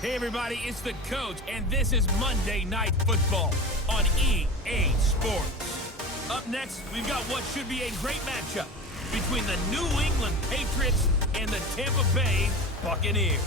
Hey everybody, it's the Coach, and this is Monday Night Football on EA Sports. Up next, we've got what should be a great matchup between the New England Patriots and the Tampa Bay Buccaneers.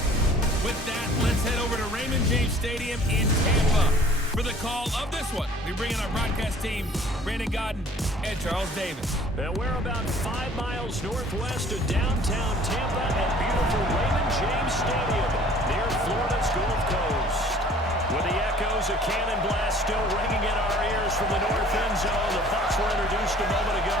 With that, let's head over to Raymond James Stadium in Tampa. For the call of this one, we bring in our broadcast team, Brandon Godden and Charles Davis. And we're about 5 miles northwest of downtown Tampa at beautiful Raymond James Stadium near Florida's Gulf Coast. With the echoes of cannon blast still ringing in our ears from the north end zone, the Bucs were introduced a moment ago,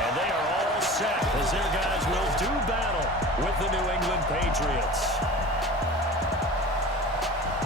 and they are all set as their guys will do battle with the New England Patriots.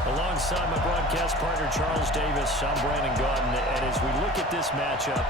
Alongside my broadcast partner, Charles Davis, I'm Brandon Godden, and as we look at this matchup,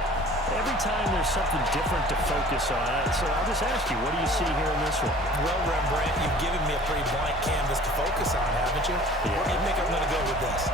every time there's something different to focus on. So I'll just ask you, what do you see here in this one? Well, Rembrandt, you've given me a pretty blank canvas to focus on, haven't you? Yeah. Where do you think I'm going to go with this?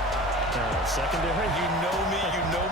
Secondary? You know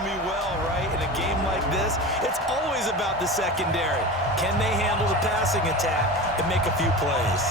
me well, right? In a game like this, it's always about the secondary. Can they handle the passing attack and make a few plays?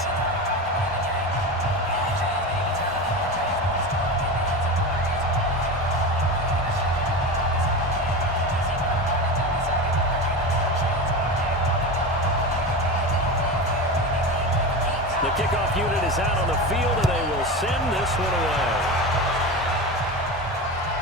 The kickoff unit is out on the field, and they will send this one away.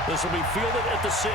This will be fielded at the 6. And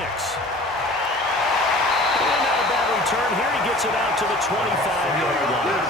not a bad return here. He gets it out to the 25-yard line.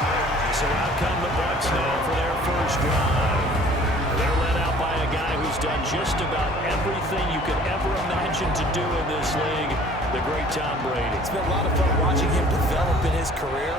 So out come the Bucs now for their first drive. They're led out by a guy who's done just about everything you could ever imagine to do in this league, the great Tom Brady. It's been a lot of fun watching him develop in his career.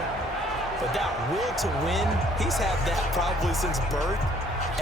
But that will to win, he's had that probably since birth,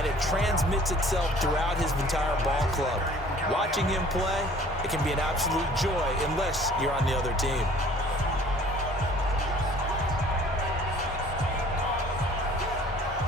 and it transmits itself throughout his entire ball club. Watching him play, it can be an absolute joy unless you're on the other team.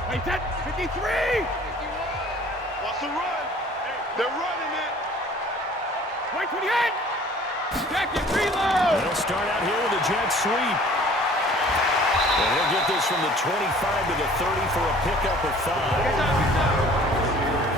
Wait, that 53! What's the run? They're running it. Wait, 28! Jacket, reload! They'll start out here with a jet sweep. And he'll get this from the 25 to the 30 for a pickup of 5.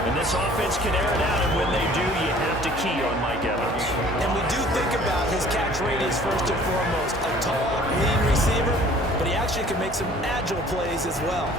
And this offense can air it out, and when they do, you have to key on Mike Evans. And we do think about his catch radius first and foremost. A tall, lean receiver, but he actually can make some agile plays as well.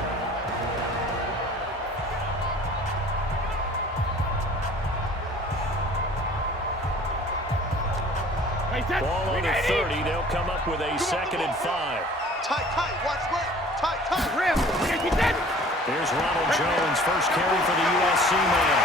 Ball on the 30. They'll come up with a 2nd and 5. Tight, watch where. Tight, rim. Here's Ronald Jones, first carry for the USC man.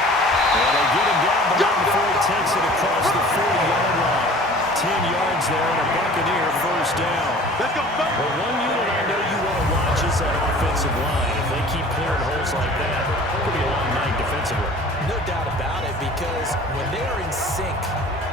And they get him down behind before he takes it across the 40-yard line. 10 yards there and a Buccaneer first down. Let's go. But one unit I know you want to watch is that offensive line. If they keep clearing holes like that, it could be a long night defensively. No doubt about it, because when they are in sync,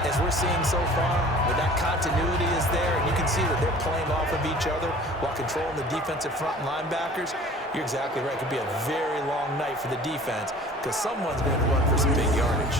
as we're seeing so far, when that continuity is there, and you can see that they're playing off of each other while controlling the defensive front and linebackers, you're exactly right. It could be a very long night for the defense because someone's going to run for some big yardage.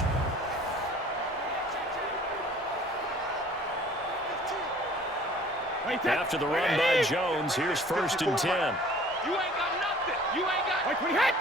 After the run by Jones, here's 1st and 10. You ain't got nothing. You ain't got... Wait, we hit.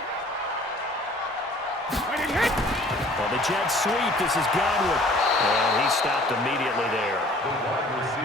On the jet sweep, this is Godwin. And he stopped immediately there.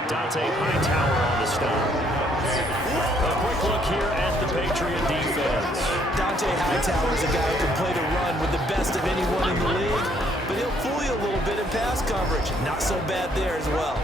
Dante Hightower on the stop. A quick look here at the Patriot defense. Dante Hightower is a guy who can play the run with the best of anyone in the league, but he'll fool you a little bit in pass coverage. Not so bad there as well.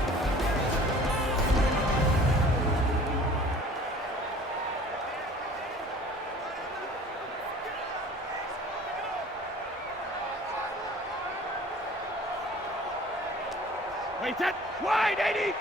Wait, that wide, 80. Hey,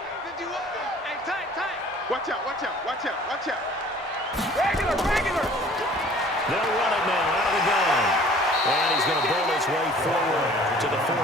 tight. Watch out. Regular. They'll run it now out of the gun. And he's going to burn his way forward to the 48.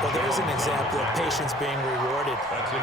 Well, there's an example of patience being rewarded.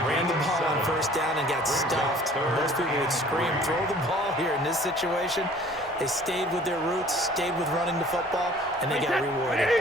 Ran the ball on 1st down and got stuffed. Most people would scream, throw the ball here. In this situation, they stayed with their roots, stayed with running the football, and they got rewarded.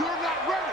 You're not ready.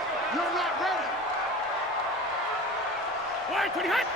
Wide, 20 hot.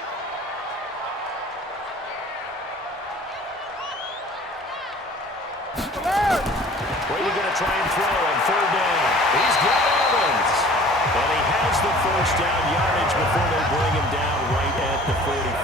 Brady going to try and throw on third down. He's got Evans. And he has the first down yardage before they bring him down right at the 45.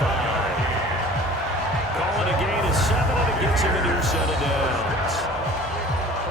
Calling a gain of 7, and it gets him a new set of downs.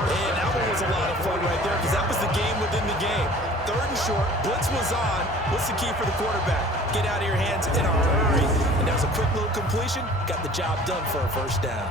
And that one was a lot of fun right there because that was the game within the game. Third and short, blitz was on. What's the key for the quarterback? Get out of your hands in a hurry. And that was a quick little completion. Got the job done for a first down.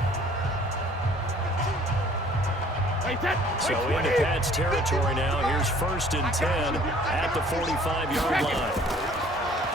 So into Pat's territory now. Here's 1st and 10 at the 45-yard line.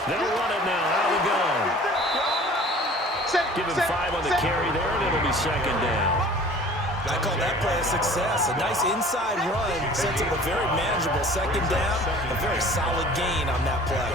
They'll run it now out of the gun. Give him 5 on the carry there, and it'll be 2nd down. I call that play a success. A nice inside run sets up a very manageable 2nd down. A very solid gain on that play.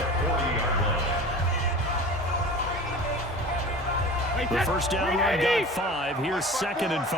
The first down run got 5. Here's 2nd and 5.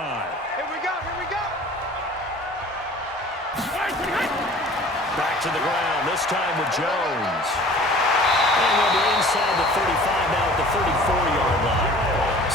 Here we go, here we go. Back to the ground, this time with Jones. And we'll be inside the 35 now at the 34-yard line.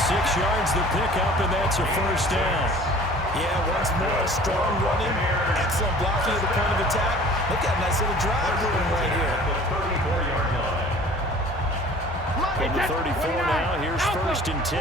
6 yards the pickup, and that's a first down. Yeah, once more, strong running, excellent blocking at the point of attack. They've got a nice little drive room right here. From the 34 now, here's 1st and 10.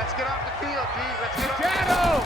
Let's get off the field, G. Let's get off.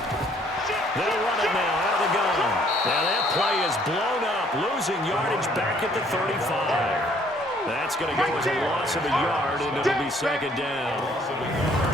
They'll run it now out of the gun. Now that play is blown up, losing yardage back at the 35. That's going to go as a loss of a yard, and it'll be 2nd down.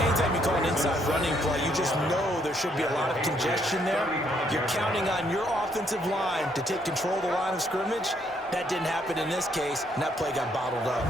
Anytime you call an inside running play, you just know there should be a lot of congestion there. You're counting on your offensive line to take control of the line of scrimmage. That didn't happen in this case, and that play got bottled up.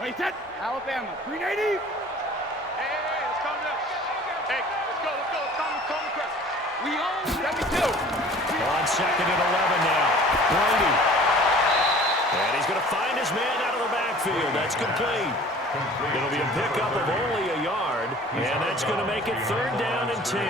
Wait, that Alabama, 380. Hey, let's calm down. Hey, let's go. Calm the crowd. We own that we do. On 2nd and 11 now. Brady. And he's going to find his man out of the backfield. That's complete. It'll be a pickup of only a yard, and that's going to make it 3rd down and 10.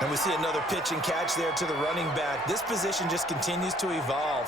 And we see another pitch and catch there to the running back. This position just continues to evolve.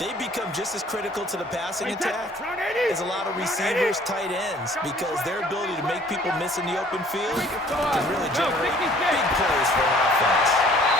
They become just as critical to the passing attack as a lot of receivers, tight ends, because their ability to make people miss in the open field can really generate big plays for an offense.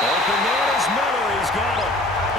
Open man is Miller. He's got it.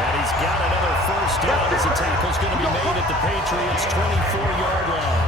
And he's got another first down as the tackle's going to be made at the Patriots' 24-yard line.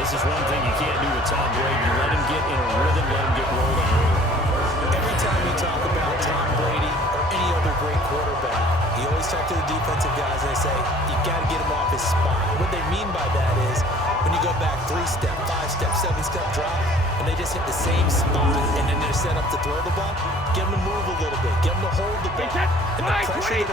This is one thing you can't do with Tom Brady. You let him get in a rhythm, let him get rolled on. Every time you talk about Tom Brady or any other great quarterback, you always talk to the defensive guys and they say, you got to get him off his spot. What they mean by that is when you go back 3-step, 5-step, 7-step drop, and they just hit the same spot, and then they're set up to throw the ball, get them to move a little bit, get them to hold the ball. And the pressure that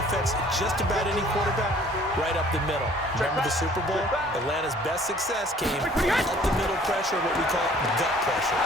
affects just about any quarterback, right up the middle. Remember the Super Bowl? Atlanta's best success came up the middle pressure, what we call gut pressure.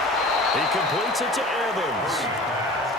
He completes it to Evans.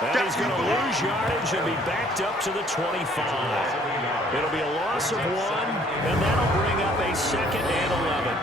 And he's going to lose yardage and be backed up to the 25. It'll be a loss of 1, and that'll bring up a 2nd and 11.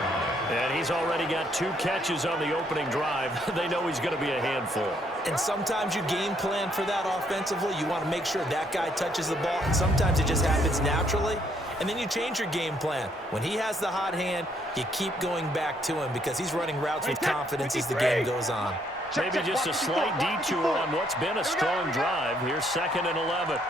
And he's already got 2 catches on the opening drive. They know he's going to be a handful. And sometimes you game plan for that offensively. You want to make sure that guy touches the ball, and sometimes it just happens naturally. And then you change your game plan. When he has the hot hand, you keep going back to him because he's running routes with confidence as the game goes on. Maybe just a slight detour on what's been a strong drive. Here's 2nd and 11.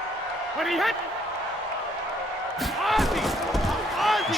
When he hit.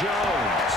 Jones.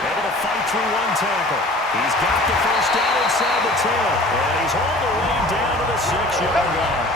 Able to fight through 1 tackle. He's got the first down inside the 10. And he's all the way down to the 6-yard line.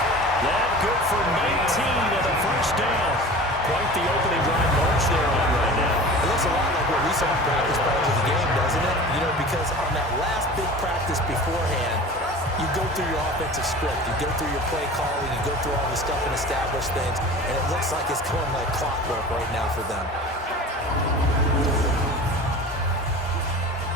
That good for 19 and a first down. Quite the opening drive march there on right now. It looks a lot like what we saw in practice prior to the game, doesn't it? You know, because on that last big practice beforehand, you go through your offensive script, you go through your play calling, you go through all this stuff and establish things, and it looks like it's going like clockwork right now for them.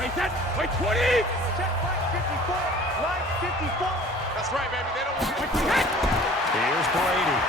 Wait, that. Wait, 20. Check, line 54. Line 54. That's right, baby. They don't want to hit. Here's Brady.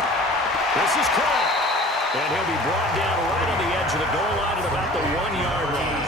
This is caught. And he'll be brought down right on the edge of the goal line at about the 1-yard line.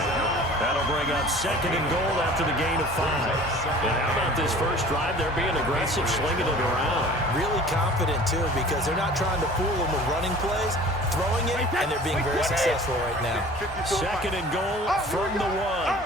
That'll bring up 2nd and goal after the gain of 5. And how about this first drive? They're being aggressive, slinging it around. Really confident, too, because they're not trying to fool them with running plays, throwing it, and they're being very successful right now. 2nd and goal from the 1.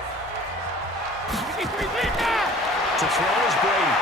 To throw is Brady.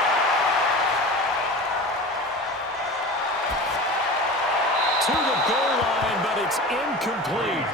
To the goal line, but it's incomplete.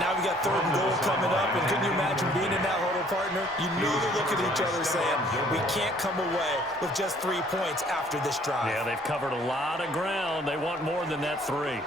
Now we got 3rd and goal coming up, and couldn't you imagine being in that huddle, partner? You know they're looking at each other saying, we can't come away with just 3 points after this drive. Yeah, they've covered a lot of ground. They want more than that 3.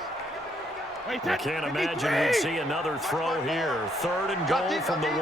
I can't imagine we'd see another throw here. 3rd and goal from the 1.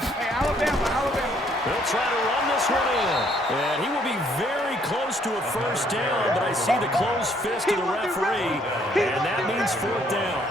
Hey, Alabama. They'll try to run this one in. And he will be very close to a first down, but I see the closed fist of the referee, and that means 4th down.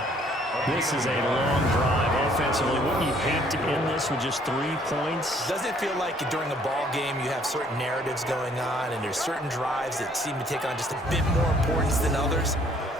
This is a long drive offensively. Wouldn't you hate to end this with just 3 points? Doesn't it feel like during a ball game you have certain narratives going on, and there's certain drives that seem to take on just a bit more importance than others?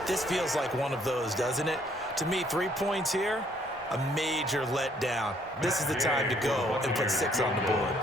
This feels like one of those, doesn't it? To me, 3 points here, a major letdown. This is the time to go and put 6 on the board.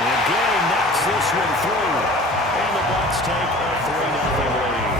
And Gay knocks this one through. And the Bucs take a 3-0 lead.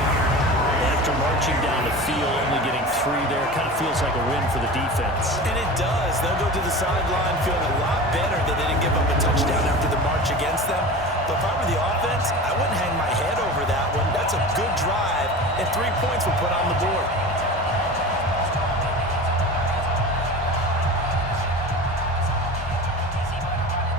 After marching down the field, only getting 3 there, kind of feels like a win for the defense. And it does. They'll go to the sideline feeling a lot better that they didn't give up a touchdown after the march against them. But if I were the offense, I wouldn't hang my head over that one. That's a good drive, and 3 points were put on the board.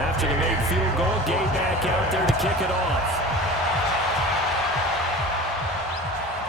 After the made field goal, Gay back out there to kick it off.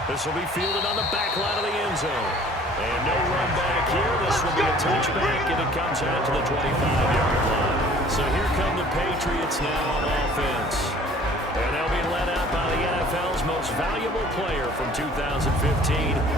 This will be fielded on the back line of the end zone. And no run back here. This will be a touchback, and it comes out to the 25-yard line. So here come the Patriots now on offense. And they'll be led out by the NFL's most valuable player from 2015.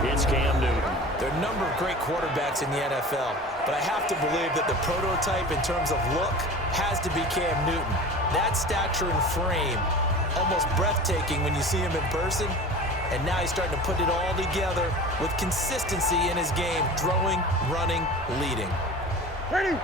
It's Cam Newton. There are a number of great quarterbacks in the NFL, but I have to believe that the prototype in terms of look has to be Cam Newton. That stature and frame, almost breathtaking when you see him in person. And now he's starting to put it all together with consistency in his game, throwing, running, leading. Ready?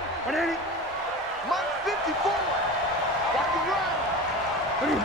Mark 54. Walk the run. Ready?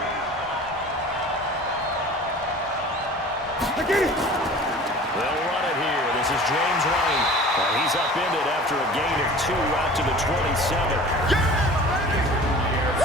I get it. They'll run it here. This is James White. He's upended after a gain of 2 out to the 27.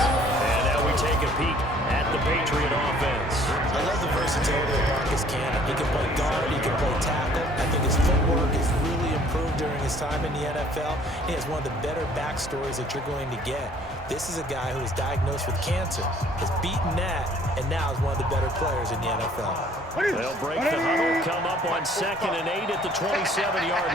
And now we take a peek at the Patriot offense. I love the versatility of Marcus Cannon. He can play guard, he can play tackle. I think his footwork has really improved during his time in the NFL. He has one of the better backstories that you're going to get. This is a guy who was diagnosed with cancer, has beaten that, and now is one of the better players in the NFL. They'll break the huddle, come up on 2nd and 8 at the 27-yard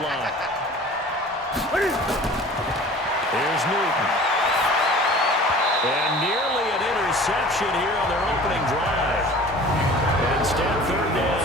line. Here's Newton. And nearly an interception here on their opening drive. And instead, 3rd down.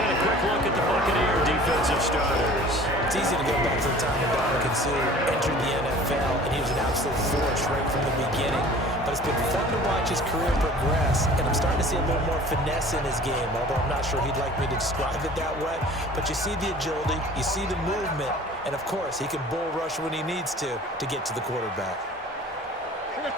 And a quick look at the Buccaneer defensive starters. It's easy to go back to the time when Dominican Sue entered the NFL, and he was an absolute force right from the beginning. But it's been fun to watch his career progress, and I'm starting to see a little more finesse in his game, although I'm not sure he'd like me to describe it that way. But you see the agility, you see the movement, and of course, he can bull rush when he needs to get to the quarterback.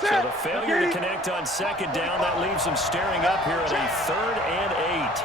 So the failure to connect on 2nd down, that leaves him staring up here at a 3rd and 8.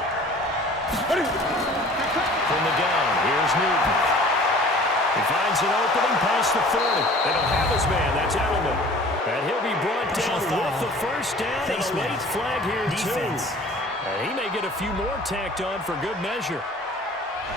From the gun, here's Newton. He finds an opening past the 40. They don't have his man. That's Edelman. And he'll be brought down with the first down and a late flag here, too. And he may get a few more tacked on for good measure.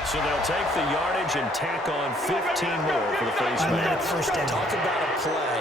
So they'll take the yardage and tack on 15 more for the face mask. Talk about a play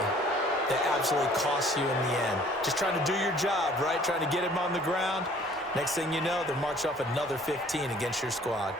that absolutely costs you in the end. Just trying to do your job, right? Trying to get him on the ground. Next thing you know, they'll march off another 15 against your squad.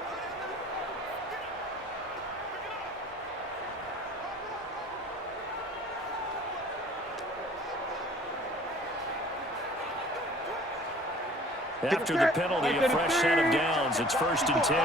After the penalty, a fresh set of downs. It's 1st and 10.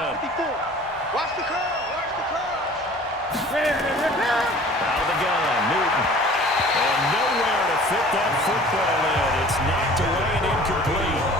Watch the curve. Watch the curve. Out of the gun, Newton. And nowhere to fit that football in. It's knocked away and incomplete.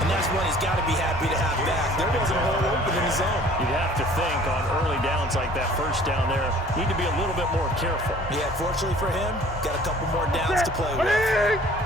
And that's one he's got to be happy to have back. There wasn't a hole open in his zone. You'd have to think on early downs like that, first down there, need to be a little bit more careful. Yeah, fortunately for him, got a couple more downs to play with.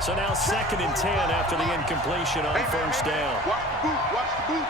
So now 2nd and 10 after the incompletion on first down. Watch the boot. Watch the boot.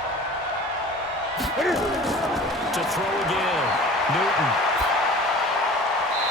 To throw again, Newton.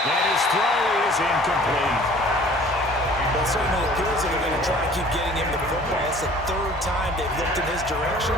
And his throw is incomplete. Well, it certainly appears that they're going to try and keep getting him the football. It's the 3rd time they've looked in his direction.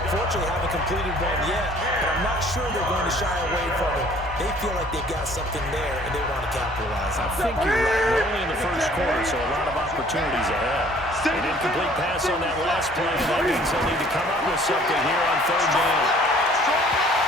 Unfortunately, haven't completed one yet, but I'm not sure they're going to shy away from it. They feel like they've got something there, and they want to capitalize on it. I think you're right. We're only in the first quarter, so a lot of opportunities ahead. An incomplete pass on that last play. That means they'll need to come up with something here on 3rd down.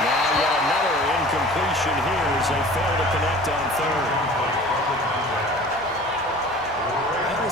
Now yet another incompletion here as they fail to connect on 3rd.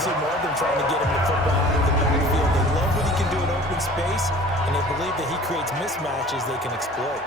See more than trying to get him the football out of the backfield. They love what he can do in open space, and they believe that he creates mismatches they can exploit.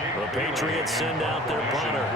The Patriots send out their punter.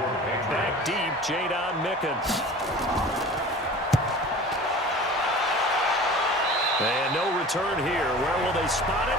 Back deep, Jadon Mickens. And no return here. Where will they spot it?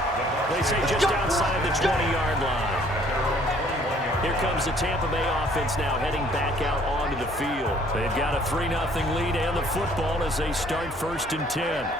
They say just outside the 20-yard line. Here comes the Tampa Bay offense now heading back out onto the field. They've got a 3-0 lead and the football as they start 1st and 10.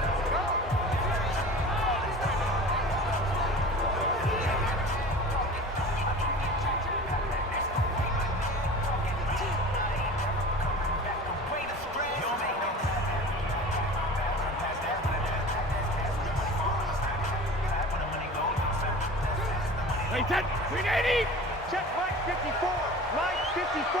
Hey, 380. Check Mike 54. Mike 54.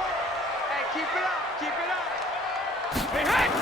Hey, keep it up. Keep it up. Hey, hey.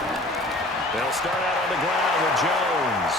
They'll start out on the ground with Jones.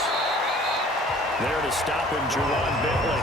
There to stop him, Juwan Bentley.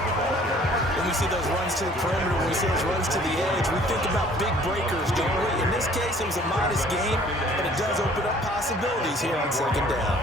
When we see those runs to the perimeter, when we see those runs to the edge, we think about big breakers, don't we? In this case, it was a modest game, but it does open up possibilities here on 2nd down.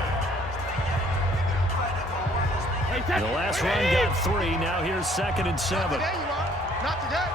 The last run got 3. Now here's 2nd and 7. Not today, you are. Not today.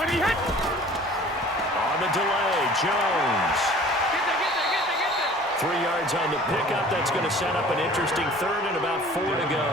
When he hit. On the delay, Jones. Get there. 3 yards on the pickup. That's going to set up an interesting 3rd and about 4 to go.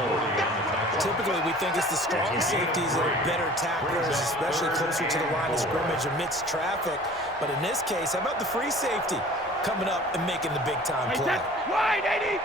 Typically, we think it's the strong safeties that are better tacklers, especially closer to the line of scrimmage amidst traffic. But in this case, how about the free safety coming up and making the big-time play? Wide, 80.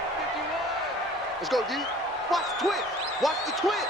Let's go, D. Watch the twist. Watch the twist.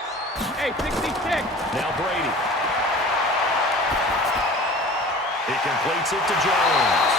Hey, 66. Now Brady. He completes it to Jones.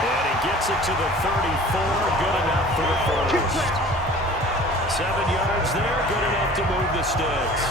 And he gets it to the 34. Good enough for the first. 7 yards there. Good enough to move the sticks.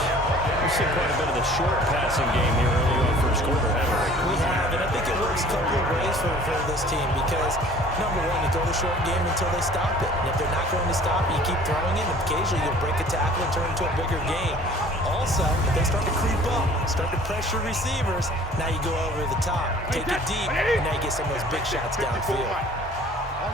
We've seen quite a bit of the short passing game here early in the first quarter, haven't we? We have, and I think it works a couple of ways for this team because, number one, you throw the short game until they stop it. And if they're not going to stop it, you keep throwing it, and occasionally you'll break a tackle and turn it into a bigger game. Also, if they start to creep up, start to pressure receivers, now you go over the top, take it deep, and now you get some of those big shots downfield.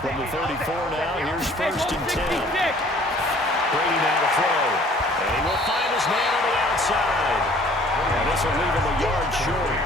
From the 34 now, here's 1st and 10. Brady now to throw. And he will find his man on the outside. And this will leave him a yard short.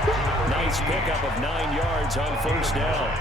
Nice pickup of 9 yards on 1st down.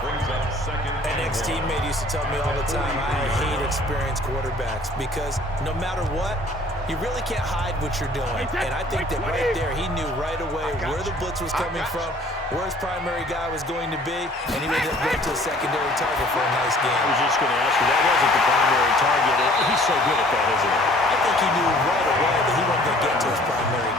An ex-teammate used to tell me all the time, I hate experienced quarterbacks because no matter what, you really can't hide what you're doing. And I think that right there, he knew right away where the blitz was coming from, where his primary guy was going to be, and he ended up going to a secondary target for a nice game. I was just going to ask you, that wasn't the primary target. He's so good at that, isn't he? I think he knew right away that he wasn't going to get to his primary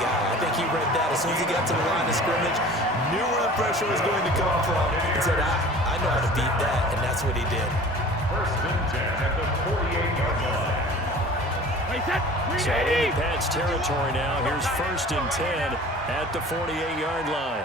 guy. I think he read that as soon as he got to the line of scrimmage, knew where the pressure was going to come from, and said, I know how to beat that, and that's what he did. 1st and 10 at the 48-yard line. Hey, set. So in Pat's territory now. Here's 1st and 10 at the 48-yard line.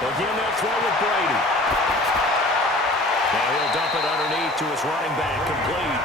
Again, they'll throw with Brady. Now he'll dump it underneath to his running back, complete.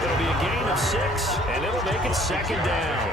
It'll be a gain of 6, and it'll make it 2nd down.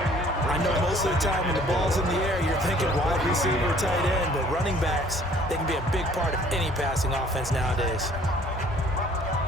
I know most of the time when the ball's in the air, you're thinking wide receiver, tight end, but running backs, they can be a big part of any passing offense nowadays.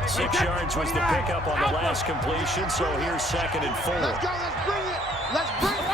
6 yards was the pickup on the last completion, so here's 2nd and 4. Let's go, let's bring it. Let's bring it.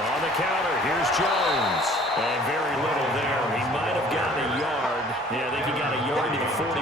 On the counter, here's Jones. And very little there. He might have gotten a yard. Yeah, I think he got a yard to the 41.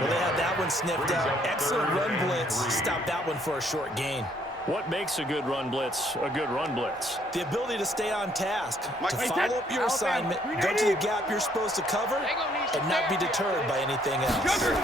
Well, they had that one sniffed out. Excellent run blitz. Stopped that one for a short gain. What makes a good run blitz a good run blitz? The ability to stay on task, to follow up your assignment, go to the gap you're supposed to cover, and not be deterred by anything else. Here's Brady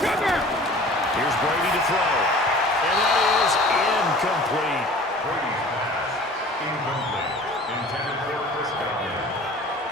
to throw. And that is incomplete.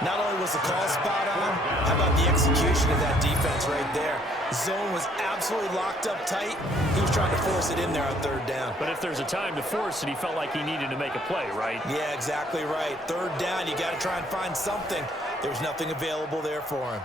Not only was the call spot on, how about the execution of that defense right there? Zone was absolutely locked up tight. He was trying to force it in there on 3rd down. But if there's a time to force it, he felt like he needed to make a play, right? Yeah, exactly right. 3rd down, you got to try and find something. There was nothing available there for him.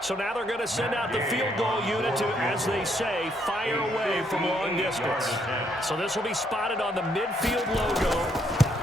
So now they're going to send out the field goal unit to, as they say, fire away from long distance. So this will be spotted on the midfield logo.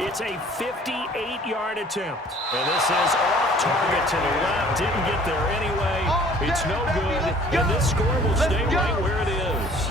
It's a 58-yard attempt. And this is off target to the left. Didn't get there anyway. It's no good. And this score will stay right where it is.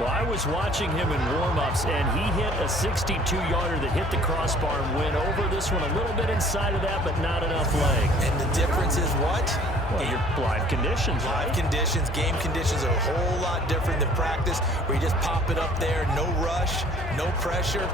Well, I was watching him in warm-ups, and he hit a 62-yarder that hit the crossbar and went over. This one a little bit inside of that, but not enough leg. And the difference is what? Well, your live conditions, right? Live conditions, game conditions are a whole lot different than practice, where you just pop it up there, no rush, no pressure.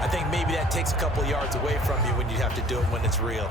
I think maybe that takes a couple yards away from you when you have to do it when it's real.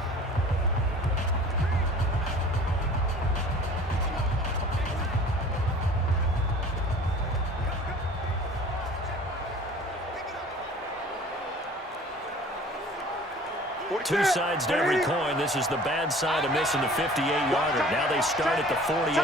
Two sides to every coin. This is the bad side of missing the 58-yarder. Now they start at the 48. The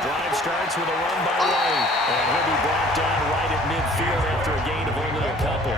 drive starts with a run by Wade. And he'll be brought down right at midfield after a gain of only a couple.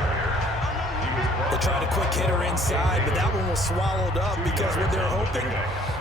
They tried a quick hitter inside, but that one was swallowed up because what they're hoping,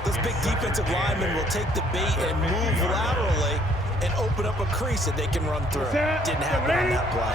those big defensive linemen will take the bait and move laterally and open up a crease that they can run through. Didn't happen on that play.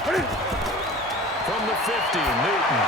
From the 50, Newton.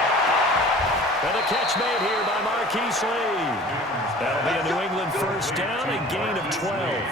And a catch made here by Marquise Lee. That'll be a New England 1st down, a gain of 12.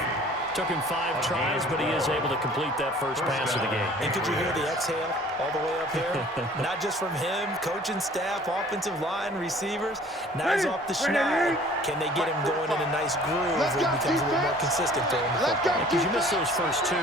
Took him 5 tries, but he is able to complete that first pass of the game. And could you hear the exhale all the way up here? Not just from him, coaching staff, offensive line, receivers. Now he's off the schneid. Can they get him going in a nice groove where he becomes a little more consistent throwing the football? Because you miss those first 2,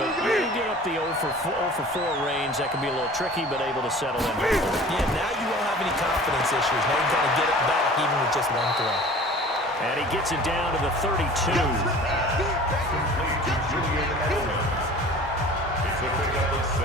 but you get up the 0 for 4 range. That can be a little tricky, but able to settle in. Yeah, now you won't have any confidence issues. Now you can kind of get it back even with just one throw. And he gets it down to the 32. It's a pickup of 6.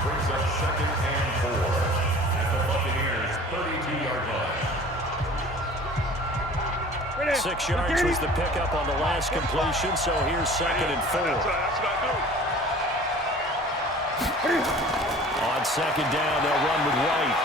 Brings up 2nd and 4 at the Buccaneers' 32-yard line. 6 yards was the pickup on the last completion, so here's 2nd and 4. On 2nd down, they'll run with White.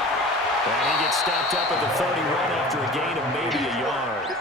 And he gets stopped up at the 31 after a gain of maybe a yard.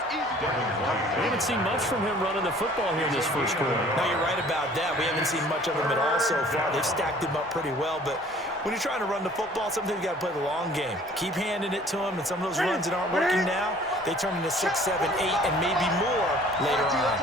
We haven't seen much from him running the football here in this first quarter. No, you're right about that. We haven't seen much of him at all so far. They've stacked him up pretty well, but when you're trying to run the football, sometimes you got to play the long game. Keep handing it to him, and some of those runs that aren't working now, they turn into 6, 7, 8, and maybe more later on.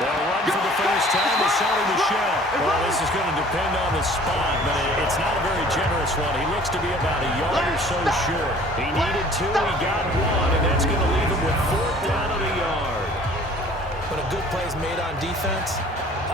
They'll run for the first time with Sonny Michel. Well, this is going to depend on the spot, but it's not a very generous one. He looks to be about a yard or so short. He needed 2, he got 1, and that's going to leave him with 4th down of the yard. When a good play is made on defense,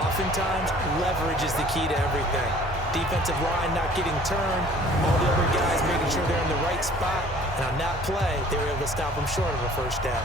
oftentimes leverage is the key to everything. Defensive line not getting turned, all the other guys making sure they're in the right spot, and on that play, they were able to stop him short of a first down.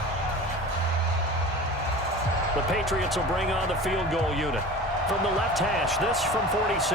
The Patriots will bring on the field goal unit. From the left hash, this from 46.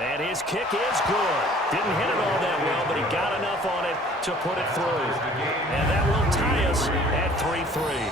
And his kick is good. Didn't hit it all that well, but he got enough on it to put it through. And that will tie us at 3-3.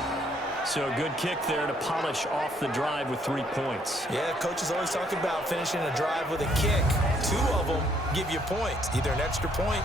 So a good kick there to polish off the drive with 3 points. Yeah, coaches always talk about finishing a drive with a kick. 2 of them give you points, either an extra point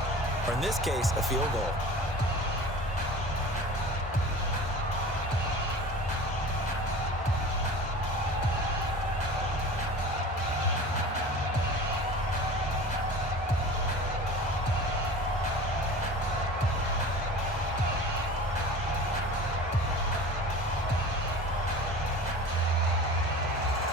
or, in this case, a field goal.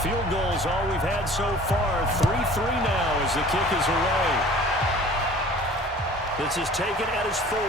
Field goals all we've had so far. 3-3 now as the kick is away. This is taken at his 4. And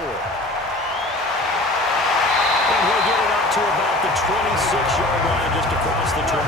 he'll get it up to about the 26-yard line, just across the 25.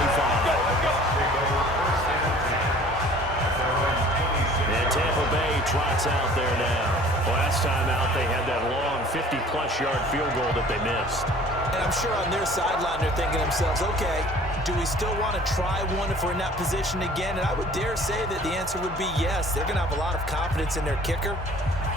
And Tampa Bay trots out there now. Last time out, they had that long 50-plus yard field goal that they missed. And I'm sure on their sideline they're thinking to themselves, okay, do we still want to try one if we're in that position again? And I would dare say that the answer would be yes. They're going to have a lot of confidence in their kicker.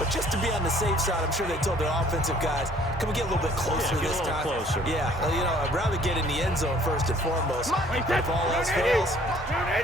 But just to be on the safe side, I'm sure they told their offensive guys, can we get a little bit closer this time? Closer. Yeah, well, you know, I'd rather get in the end zone first and foremost. But if all else fails,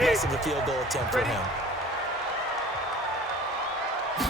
less of a field goal attempt for him.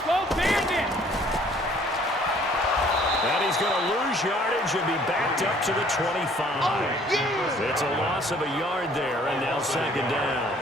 Go Bandit! And he's going to lose yardage and be backed up to the 25. It's a loss of a yard there, and now second down.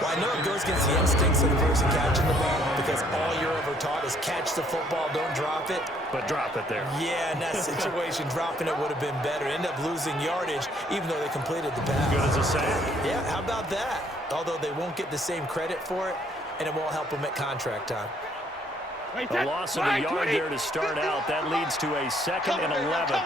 Well, I know it goes against the instincts of the person catching the ball because all you're ever taught is catch the football, don't drop it. But drop it there. Yeah, in that situation, dropping it would have been better. End up losing yardage, even though they completed the pass. Good as a sack. Yeah, how about that? Although they won't get the same credit for it, and it won't help them at contract time. A loss of a yard there to start out. That leads to a 2nd and 11.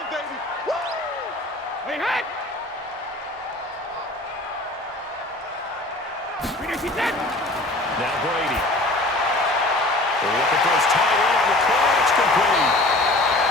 Hey, hey! Now Brady. They look at those tight end on the corner. It's complete.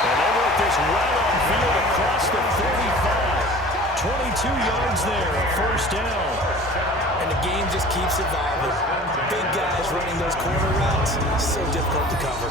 And they work this well on field across the 35. 22 yards there, a first down. And the game just keeps evolving. Big guys running those corner routes, so difficult to cover.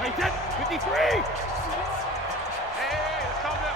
Hey, 53! Hey, let's calm down.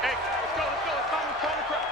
Hey, let's go. It's calm the crowd.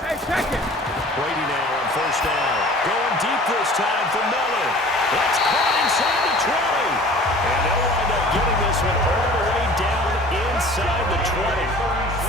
Hey, check it. Brady now on first down. Going deep this time for Miller. That's caught inside the 20. And they'll wind up getting this one all the way down inside the 20.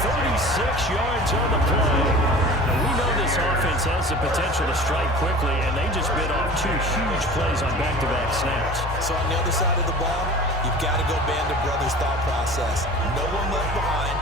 36 yards on the play. And we know this offense has the potential to strike quickly, and they just bit off 2 huge plays on back-to-back snaps. So on the other side of the ball, you've got to go Band of Brothers thought process. No one left behind,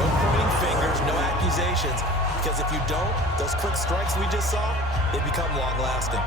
no pointing fingers, no accusations. Because if you don't, those quick strikes we just saw, they become long-lasting.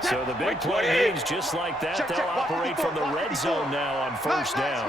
So the big play means just like that, they'll operate from the red zone now on first down.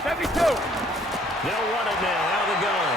72! They'll run it now out of the gun.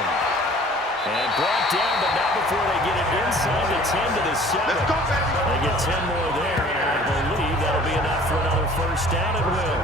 And brought down, but not before they get it inside the 10 to the 7. They get 10 more there, and I believe that'll be enough for another first down at will.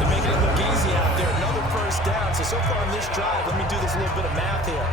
They're making it look easy out there. Another first down. So far on this drive, let me do this little bit of math here.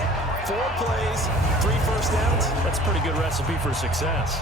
4 plays, 3 first downs. That's a pretty good recipe for success.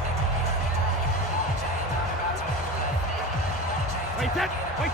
Wait, 20! Mike,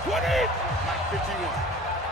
51.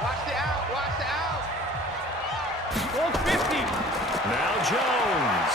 Watch the out. Goal 50. Now Jones.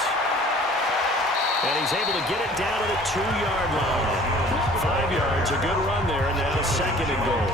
And he's able to get it down to the 2-yard line. 5 yards, a good run there, and now 2nd and goal.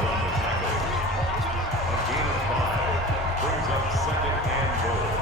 A gain of 5 brings up 2nd and goal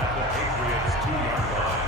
at the Patriots 2-yard line.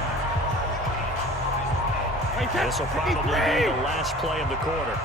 This will probably be the last play of the quarter.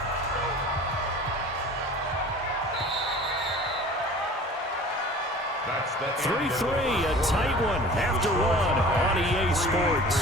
That's the 3-3, a tight one after 1 on EA Sports.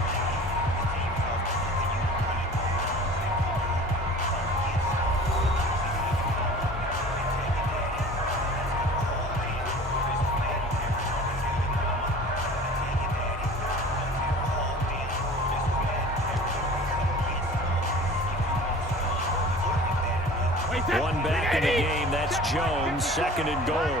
in the game. That's Jones, 2nd and goal.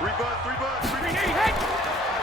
3 bucks.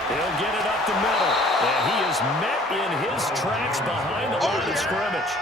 He'll get it up the middle. And he is met in his tracks behind the line of scrimmage.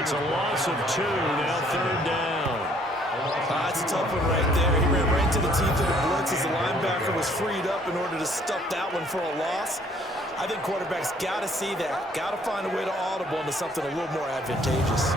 It's a loss of 2, now 3rd down. That's a tough one right there. He ran right to the teeth of the blitz as the linebacker was freed up in order to stuff that one for a loss. I think quarterbacks got to see that. Got to find a way to audible into something a little more advantageous.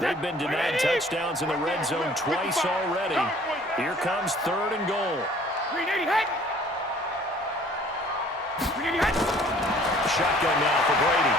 They've been denied touchdowns in the red zone twice already. Here comes 3rd and goal. Shotgun now for Brady.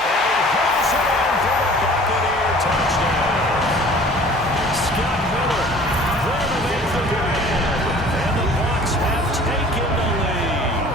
And he hits it in for a Buccaneer touchdown. Scott Miller, there makes the grab. And the Bucs have taken the lead.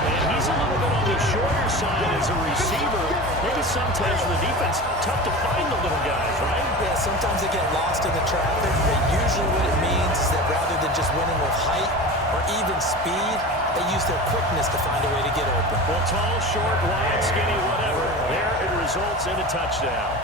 And he's a little bit on the shorter side as a receiver. Maybe sometimes for the defense, tough to find the little guys, right? Yeah, sometimes they get lost in the traffic, but usually what it means is that rather than just winning with height or even speed, they use their quickness to find a way to get open. Well, tall, short, wide, skinny, whatever. There it results in a touchdown.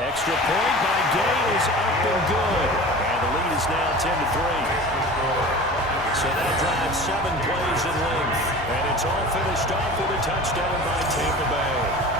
Extra point by Gay is up and good. And the lead is now 10-3. So that drives 7 plays in length. And it's all finished off with a touchdown by Tampa Bay.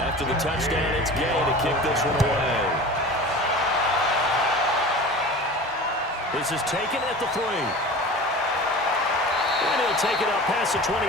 After the touchdown, it's Gay to kick this one away. This is taken at the 3. And he'll take it up past the 25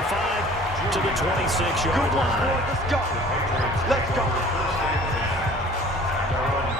to the 26-yard line. Let's go.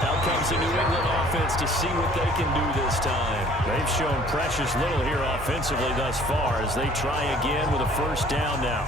Out comes the New England offense to see what they can do this time. They've shown precious little here offensively thus far as they try again with a 1st down now.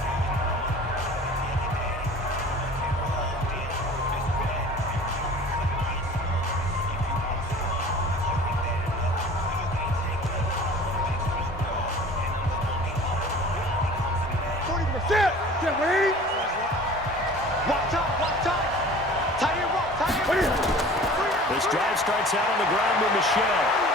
This drive starts out on the ground with Michelle.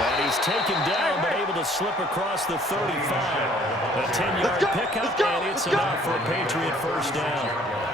And he's taken down, but able to slip across the 35. A 10-yard pickup, and it's enough for a Patriot 1st down.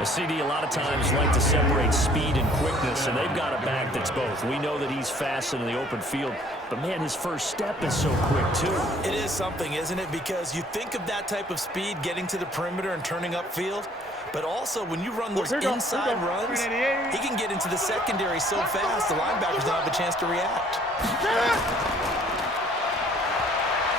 A CD a lot of times like to separate speed and quickness, and they've got a back that's both. We know that he's fast in the open field, but, man, his first step is so quick, too. It is something, isn't it? Because you think of that type of speed getting to the perimeter and turning upfield, but also when you run those inside runs, he can get into the secondary so fast the linebackers don't have a chance to react.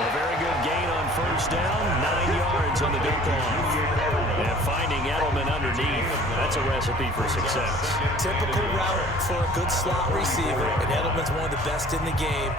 A very good gain on 1st down, 9 yards on the dunk off. And finding Edelman underneath, that's a recipe for success. Typical route for a good slot receiver, and Edelman's one of the best in the game.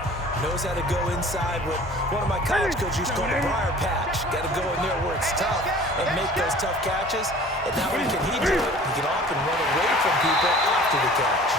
Knows how to go inside what one of my college coaches used to call the briar patch. Got to go in there where it's tough and make those tough catches. And not only can he do it, he can often run away from people after the catch.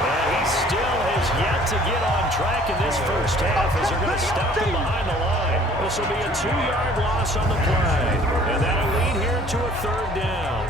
And he still has yet to get on track in this 1st half as they're going to stop him behind the line. This will be a 2-yard loss on the play. And that'll lead here to a 3rd down.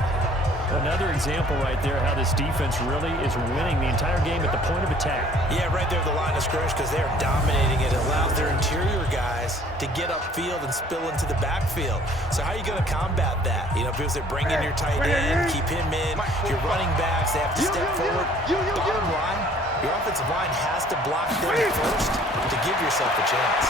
Another example right there how this defense really is winning the entire game at the point of attack. Yeah, right there at the line of scrimmage because they're dominating it. It allows their interior guys to get upfield and spill into the backfield. So how are you going to combat that? You know, because they bring in your tight end, keep him in. Your running backs, they have to step forward. Bottom line, your offensive line has to block them first to give yourself a chance.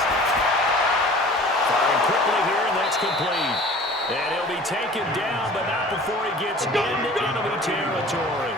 Firing quickly here, and that's complete. And he'll be taken down, but not before he gets into enemy territory.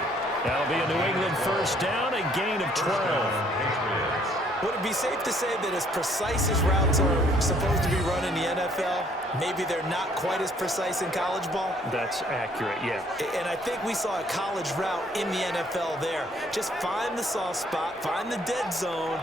That'll be a New England 1st down, a gain of 12. Would it be safe to say that as precise as routes are supposed to be run in the NFL, maybe they're not quite as precise in college ball? That's accurate, yeah. And I think we saw a college route in the NFL there. Just find the soft spot, find the dead zone,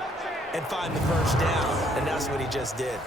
and find the first down, and that's what he just did.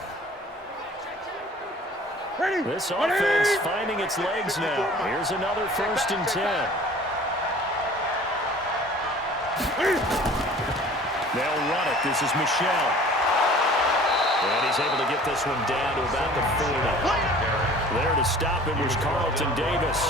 This offense finding its legs now. Here's another 1st and 10. They'll run it. This is Michel. And he's able to get this one down to about the 40. There to stop it was Carlton Davis.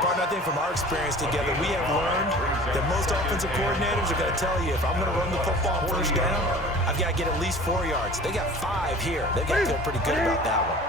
Partner, I think from our experience together, we have learned that most offensive coordinators are going to tell you, if I'm going to run the football on 1st down, I've got to get at least 4 yards. They got 5 here. They've got to feel pretty good about that one.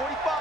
45.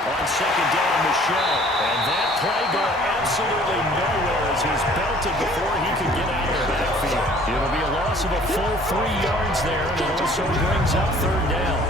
On 2nd down, Michel. And that play going absolutely nowhere as he's belted before he could get out of the backfield. It'll be a loss of a full 3 yards there, and it also brings up 3rd down.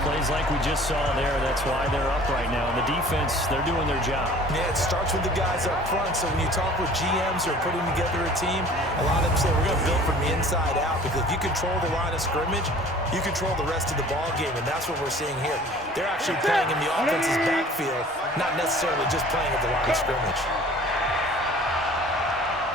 Plays like we just saw there, that's why they're up right now. The defense, they're doing their job. Yeah, it starts with the guys up front, so when you talk with GMs who are putting together a team, a lot of them say we're going to build from the inside out, because if you control the line of scrimmage, you control the rest of the ball game, and that's what we're seeing here. They're actually playing in the offense's backfield, not necessarily just playing at the line of scrimmage.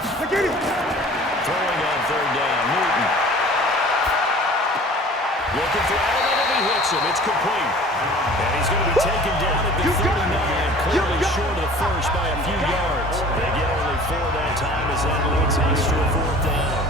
Throwing on 3rd down, Newton. Looking for Allen, and he hits him. It's complete. And he's going to be taken down at the 39, clearly short of the first by a few yards. They get only 4 that time as that leads us to a 4th down.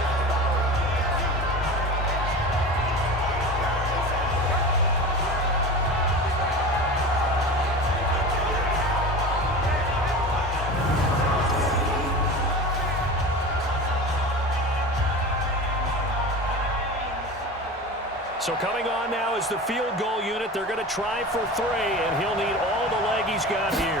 So coming on now is the field goal unit. They're going to try for 3, and he'll need all the leg he's got here.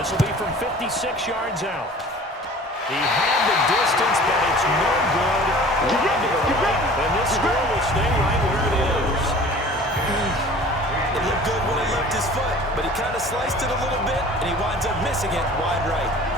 This will be from 56 yards out. He had the distance, but it's no good. Line to the right, and this score will stay right where it is. It looked good when he left his foot, but he kind of sliced it a little bit, and he winds up missing it wide right.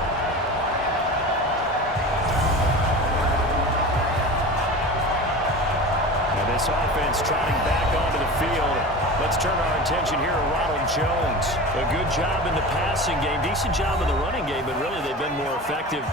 This offense trotting back onto the field. Let's turn our attention here to Ronald Jones. A good job in the passing game, decent job in the running game, but really they've been more effective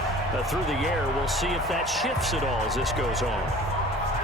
through the air. We'll see if that shifts at all as this goes on.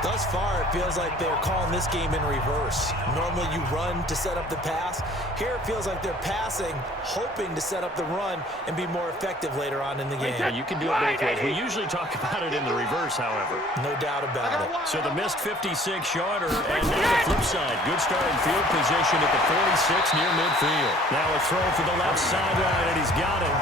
Thus far, it feels like they're calling this game in reverse. Normally you run to set up the pass. Here it feels like they're passing, hoping to set up the run and be more effective later on in the game. Yeah, you can do it both ways. We usually talk about it in the reverse, however. No doubt about it. So the missed 56-yarder, and now the flip side. Good starting field position at the 46 near midfield. Now a throw for the left sideline, and he's got it.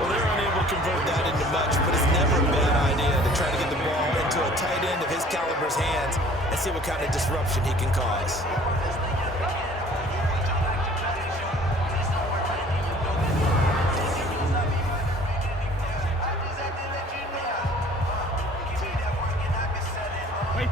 Well, they're unable to convert that into much, but it's never a bad idea to try to get the ball into a tight end of his caliber's hands and see what kind of disruption he can cause.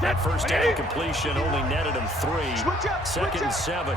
That 1st down completion only netted him 3. 2nd and 7.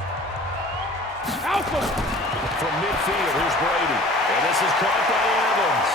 From midfield, here's Brady. And this is caught by Evans.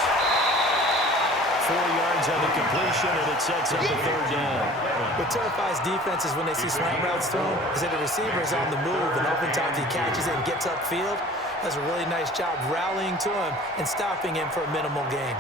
4 yards on the completion, and it sets up the 3rd down. What terrifies defenses when they see slant routes thrown is that the receiver is on the move, and oftentimes he catches it and gets upfield. Does a really nice job rallying to him and stopping him for a minimal gain.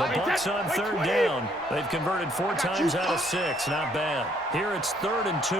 The Bucs on 3rd down. They've converted 4 times out of 6. Not bad. Here it's 3rd and 2.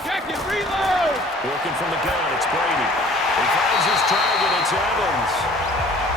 Jacket, reload! Working from the gun, it's Brady. He finds his target, it's Evans.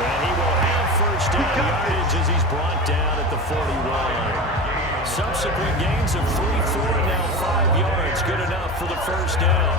And he will have 1st down yardage as he's brought down at the 41. Subsequent gains of 3, 4, and now 5 yards. Good enough for the 1st down.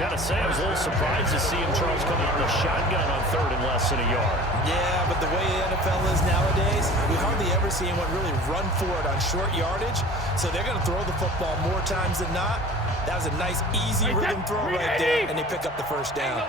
Gotta say, I was a little surprised to see him, Charles, come out in the shotgun on 3rd and less than a yard. Yeah, but the way the NFL is nowadays, we hardly ever see anyone really run for it on short yardage. So they're going to throw the football more times than not. That was a nice, easy rhythm throw right there, and they pick up the 1st down.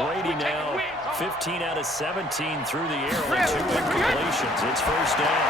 Brady now 15 out of 17 through the air, only 2 incompletions. It's 1st down.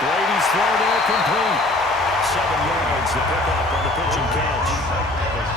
Brady's throw there complete. 7 yards to pick up on the pitch and catch.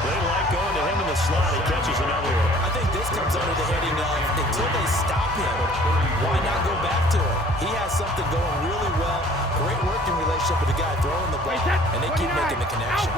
They like going to him in the slot. He catches another one. I think this comes under the heading of until they stop him, why not go back to it? He has something going really well. great working relationship with the guy throwing the ball, and they keep making the connection.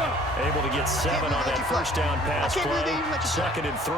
Able to get 7 on that first down pass play. 2nd and 3.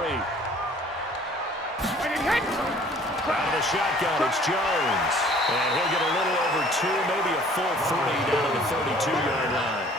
Out of the shotgun, it's Jones. And he'll get a little over 2, maybe a full 3 down to the 32-yard line.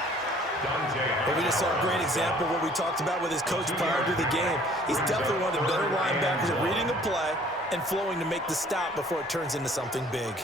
But we just saw a great example of what we talked about with his coach prior to the game. He's definitely one of the better linebackers at reading the play and flowing to make the stop before it turns into something big.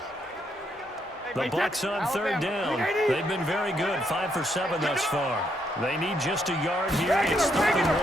The Bucs on 3rd down. They've been very good, 5 for 7 thus far. They need just a yard here. It's 3rd and 1.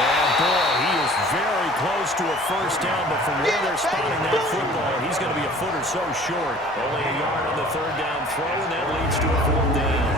And boy, he is very close to a first down, but from where they're spotting that football, he's going to be a foot or so short. Only a yard on the 3rd down throw, and that leads to a 4th down.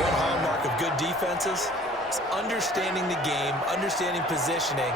One hallmark of good defenses is understanding the game, understanding positioning,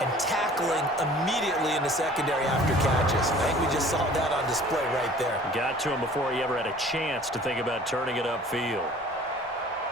and tackling immediately in the secondary after catches. I think we just saw that on display right there. Got to him before he ever had a chance to think about turning it upfield.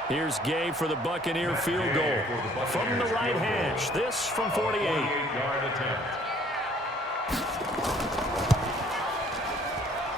Here's Gay for the Buccaneer field goal. From the right hash, this from 48.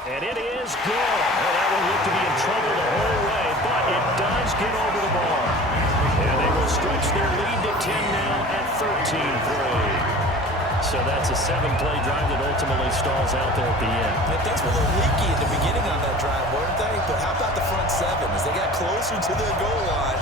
And it is good. Well, that one looked to be in trouble the whole way, but it does get over the bar. And they will stretch their lead to 10 now at 13-3. So that's a 7-play drive that ultimately stalls out there at the end. And things were a little leaky in the beginning on that drive, weren't they? But how about the front 7? As they got closer to the goal line,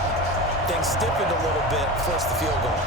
things stiffened a little bit, forced the field goal.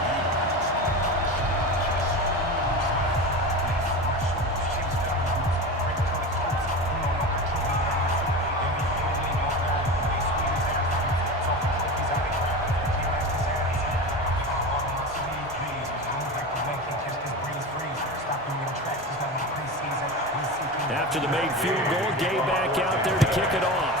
After the made field goal, Gay back out there to kick it off.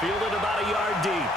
Fielded about a yard deep.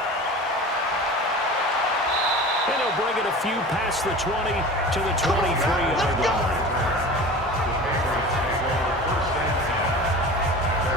And he'll bring it a few past the 20 to the 23-yard line.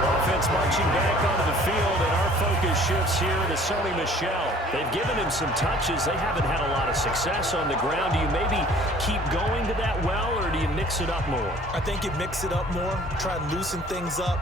Offense marching back onto the field, and our focus shifts here to Sony Michel. They've given him some touches. They haven't had a lot of success on the ground. Do you maybe keep going to that well, or do you mix it up more? I think you mix it up more, try and loosen things up.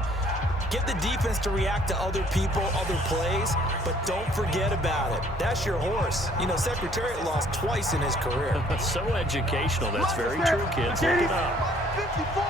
Get the defense to react to other people, other plays, but don't forget about it. That's your horse. You know, Secretariat lost twice in his career. So educational. That's very true, kids. Look it up. 54.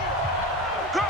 Go.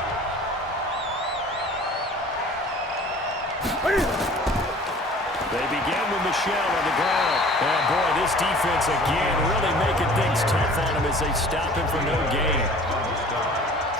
They begin with Michel on the ground. And boy, this defense again really making things tough on him as they stop him for no gain.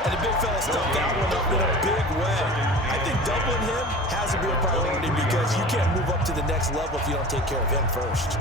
And the big fella stuffed that one up in a big way. I think doubling him has to be a priority because you can't move up to the next level if you don't take care of him first.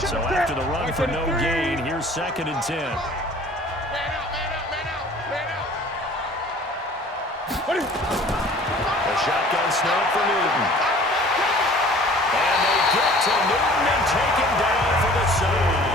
So after the run for no gain, here's 2nd and 10. Man out, man out, man out, man out. A shotgun snap for Newton. And they get to Newton and take him down for the save.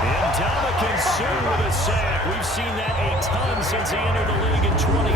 And Dominican soon with a sack. We've seen that a ton since he entered the league in 2010.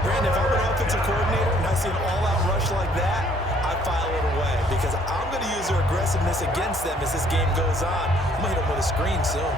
Brandon, if I'm an offensive coordinator and I see an all-out rush like that, I file it away because I'm going to use their aggressiveness against them as this game goes on. I'm going to hit them with a screen soon.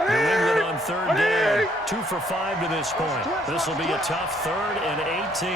New England on 3rd down. 2 for 5 to this point. This will be a tough 3rd and 18.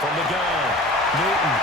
From the gun, Newton.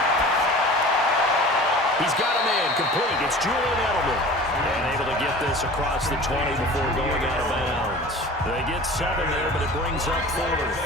He's got him in, complete. It's Julian Edelman. And able to get this across the 20 before going out of bounds. They get 7 there, but it brings up 4th.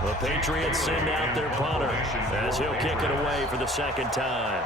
The Patriots send out their punter as he'll kick it away for the 2nd time.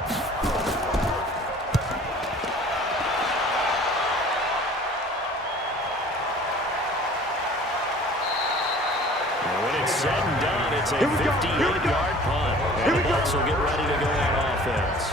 And when it's said and done, it's a 58-yard punt. And the Bucs will get ready to go on offense.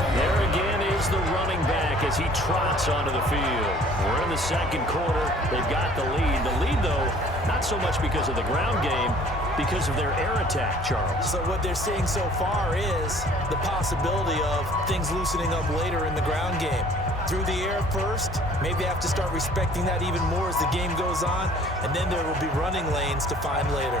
There again is the running back as he trots onto the field. We're in the 2nd quarter. They've got the lead. The lead, though, not so much because of the ground game, because of their air attack, Charles. So what they're seeing so far is the possibility of things loosening up later in the ground game. Through the air first, maybe have to start respecting that even more as the game goes on, and then there will be running lanes to find later.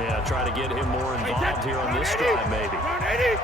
Yeah, try to get him more involved here on this drive, maybe. Hey,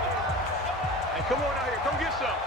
come on out here. Come get some.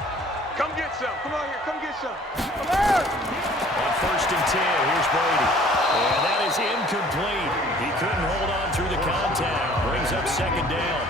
Come get some. Come on here. Come get some. Come on. On 1st and 10, here's Brady. And that is incomplete. He couldn't hold on through the contact. Brings up 2nd down.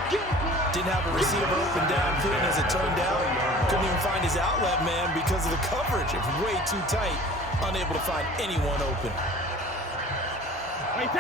Didn't have a receiver open downfield, and as it turned out, couldn't even find his outlet man because of the coverage. It was way too tight, unable to find anyone open.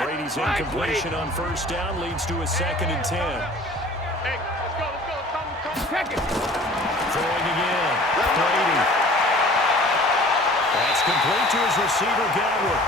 Brady's incompletion on 1st down leads to a 2nd and 10. Hey, let's go. Let's go. Come. Check it. Throwing again. Brady. That's complete to his receiver, Godwin.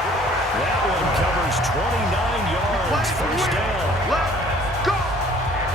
That one covers 29 yards. 1st down. Let's go.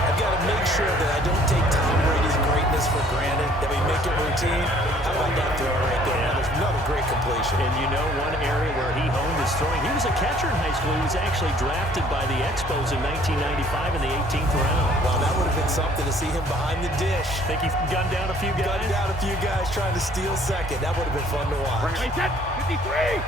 I've got to make sure that I don't take Tom Brady's greatness for granted, that we make it routine. How about that throw right there? Another great completion. And you know one area where he honed his throwing? He was a catcher in high school. He was actually drafted by the Expos in 1995 in the 18th round. Well, that would have been something to see him behind the dish. Think he gunned down a few guys? Gunned down a few guys trying to steal second. That would have been fun to watch. Hey, set. 53.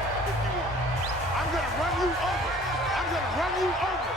I'm going to run you over. I'm going to run you over.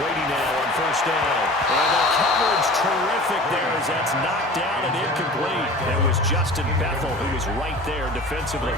Brady now on 1st down. And the coverage terrific there as that's knocked down and incomplete. It was Justin Bethel who was right there defensively.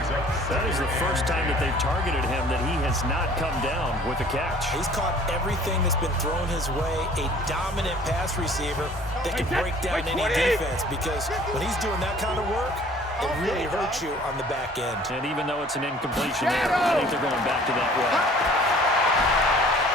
That is the first time that they've targeted him that he has not come down with a catch. He's caught everything that's been thrown his way. A dominant pass receiver that can break down any defense, because when he's doing that kind of work, it really hurts you on the back end. And even though it's an incompletion there, I think they're going back to that way.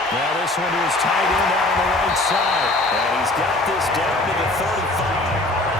Now this one is tight end out on the right side. And he's got this down to the 35.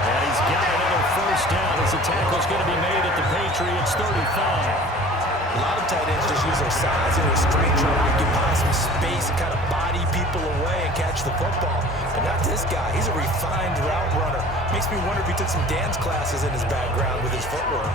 And he's got another 1st down as the tackle's going to be made at the Patriots 35. A lot of tight ends just use their size and their strength to get by some space and kind of body people away and catch the football. But not this guy. He's a refined route runner. Makes me wonder if he took some dance classes in his background with his footwork.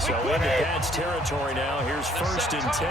So into Pat's territory now. Here's 1st and 10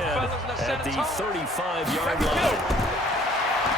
at the 35-yard line.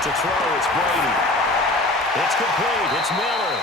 To throw, it's Brady. It's complete. It's Miller.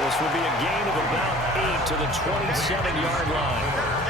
This will be a gain of about 8 to the 27-yard line.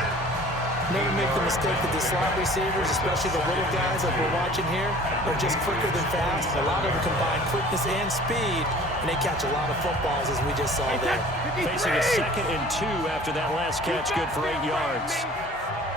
Never make the mistake that the slot receivers, especially the little guys like we're watching here, are just quicker than fast. A lot of them combine quickness and speed, and they catch a lot of footballs, as we just saw there. Facing a 2nd and 2 after that last catch, good for 8 yards.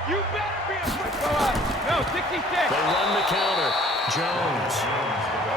You better be a football. No, 66. They run the counter. Jones.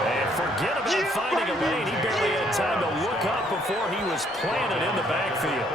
And forget about finding a lane. He barely had time to look up before he was planted in the backfield.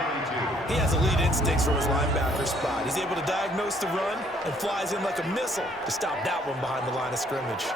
He has elite instincts from his linebacker spot. He's able to diagnose the run and flies in like a missile to stop that one behind the line of scrimmage.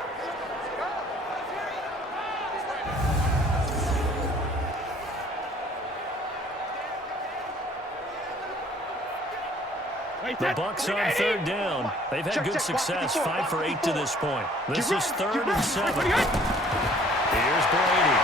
The Bucs on 3rd down. They've had good success, 5 for 8 to this point. This is 3rd and 7. Here's Brady.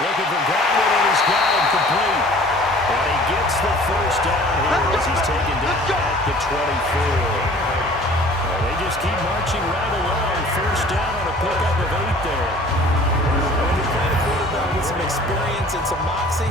Looking for Godwin, and he's got him complete. And he gets the 1st down here as he's taken down at the 24. They just keep marching right along. 1st down on a pickup of 8 there. When you're playing a quarterback with some experience and some moxie,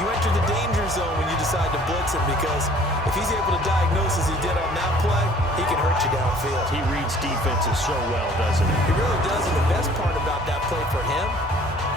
you enter the danger zone when you decide to blitz him, because if he's able to diagnose as he did on that play, he can hurt you downfield. He reads defenses so well, doesn't he? He really does, and the best part about that play for him,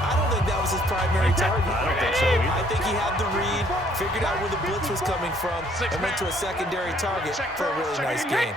I don't think that was his primary target. I don't think so either. I think he had the read, figured out where the blitz was coming from, and went to a secondary target for a really nice game.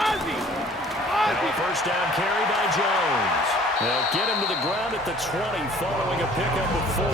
Now a 1st down carry by Jones. They'll get him to the ground at the 20 following a pickup of 4.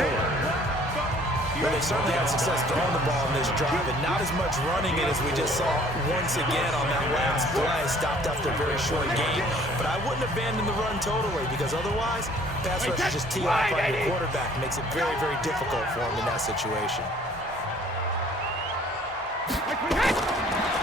But they certainly had success throwing the ball in this drive, and not as much running it as we just saw once again on that last play. Stopped after a very short gain. But I wouldn't abandon the run totally, because otherwise, pass rush is just tee off on your quarterback. It makes it very, very difficult for him in that situation.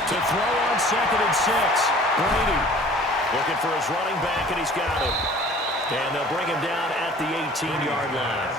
To throw on 2nd and 6. Brady looking for his running back, and he's got him. And they'll bring him down at at the 18-yard line.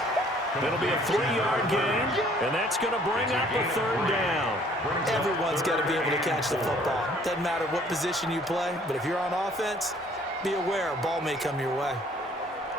It'll be a 3-yard gain, and that's going to bring up a 3rd down. Everyone's got to be able to catch the football. Doesn't matter what position you play, but if you're on offense, be aware a ball may come your way.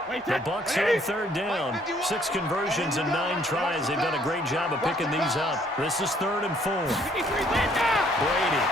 The Bucs on 3rd down. 6 conversions and 9 tries. They've done a great job of picking these up. This is 3rd and 4. Brady.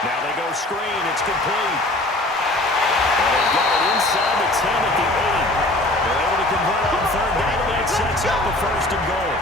Now they go screen. It's complete. And they've got it inside the 10 at the 8. They're able to convert on 3rd down, and that sets up a 1st and goal.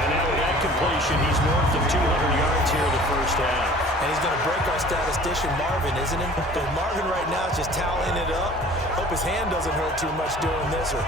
And now with that completion, he's north of 200 yards here in the 1st half. And he's going to break our statistician Marvin, isn't he? Because Marvin right now is just tallying it up. Hope his hand doesn't hurt too much doing this or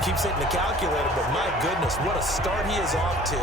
keeps hitting the calculator. But my goodness, what a start he is off to.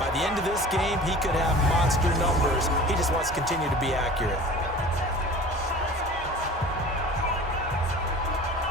By the end of this game, he could have monster numbers. He just wants to continue to be accurate.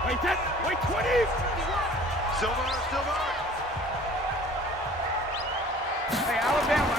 Wait, 10, wait, 20. Silver. Hey, Alabama.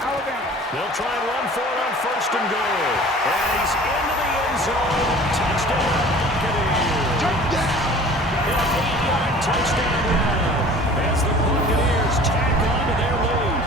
They'll try and run for it on 1st and goal. And he's into the end zone. Touchdown, Buccaneers. An 8-yard touchdown run as the Buccaneers tack on to their lead.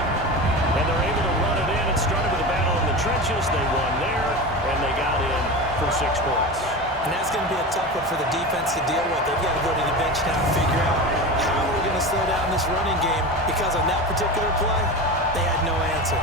And they're able to run it in. It started with a battle in the trenches. They won there, and they got in for 6 points. And that's going to be a tough one for the defense to deal with. They've got to go to the bench now and figure out how we're going to slow down this running game, because on that particular play, they had no answer.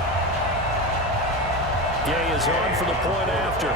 Gay is on for the point after.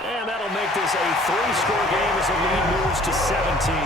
And that'll make this a 3-score game as the lead moves to 17.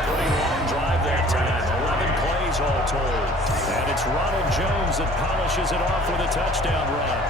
Pretty long drive that time. 11 plays all told. And it's Ronald Jones that polishes it off with a touchdown run.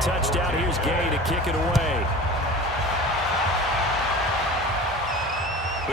Touchdown. Here's Gay to kick it away.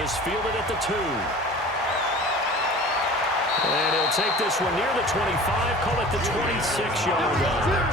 Is fielded at the 2. And he'll take this one near the 25, call it the 26-yard line.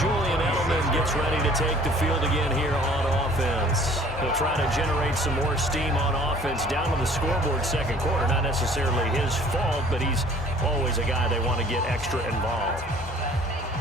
Julian Edelman gets ready to take the field again here on offense. He'll try to generate some more steam on offense down on the scoreboard 2nd quarter. Not necessarily his fault, but he's always a guy they want to get extra involved.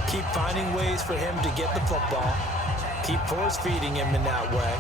Keep finding ways for him to get the football. Keep force-feeding him in that way.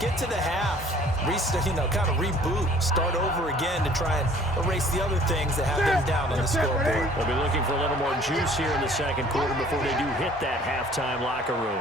Get to the half. Kind of reboot. Start over again to try and erase the other things that have them down on the scoreboard. They'll be looking for a little more juice here in the 2nd quarter before they do hit that halftime locker room.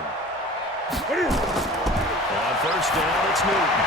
On 1st down, it's Newton.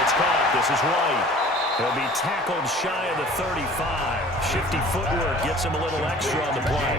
It's caught. This is White. He'll be tackled shy of the 35. Shifty footwork gets him a little extra on the play.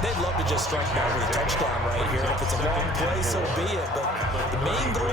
They'd love to just strike out with a touchdown right here. If it's a long play, so be it. But the main goal,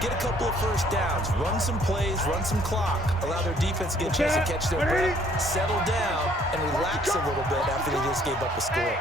get a couple of 1st downs, run some plays, run some clock, allow their defense to get a chance to catch their breath, settle down, and relax a little bit after they just gave up a score.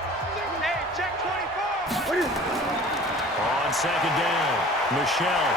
Hey, check 24. On 2nd down, Michelle.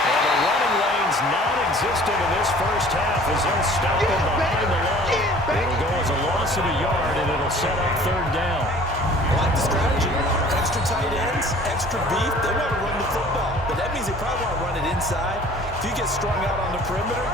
And the running lane's non-existent in this 1st half as they'll stop him behind the line. It'll go as a loss of a yard, and it'll set up 3rd down. I like the strategy. Extra tight ends, extra beef. They want to run the football, but that means they probably want to run it inside. If you get strung out on the perimeter,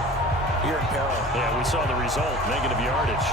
you're in peril. Yeah, we saw the result, negative yardage.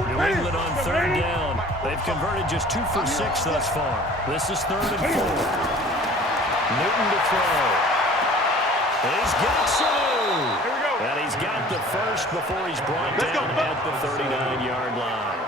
New England on 3rd down. They've converted just 2 for 6 thus far. This is 3rd and 4. Newton to throw. He's got some. And he's got the 1st before he's brought down at the 39-yard line.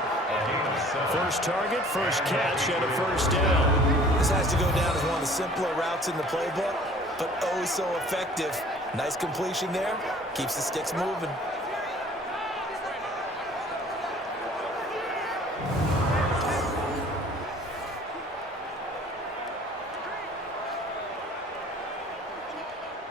1st target, 1st catch, and a 1st down. This has to go down as one of the simpler routes in the playbook, but oh so effective. Nice completion there. Keeps the sticks moving.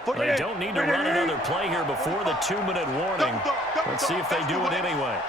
They don't need to run another play here before the 2-minute warning. Let's see if they do it anyway.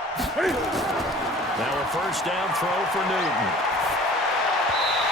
Now a first down throw for Newton.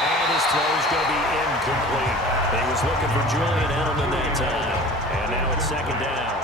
And his throw is going to be incomplete. He was looking for Julian Edelman that time. And now it's second down.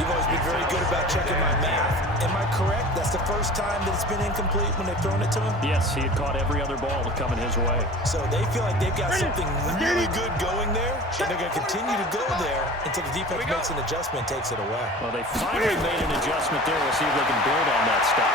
You've always been very good about checking my math. Am I correct? That's the first time that it's been incomplete when they've thrown it to him? Yes, he had caught every other ball coming his way. So they feel like they've got something really good going there, and they're going to continue to go there until the defense makes an adjustment and takes it away. Well, they finally made an adjustment there. We'll see if they can build on that stuff.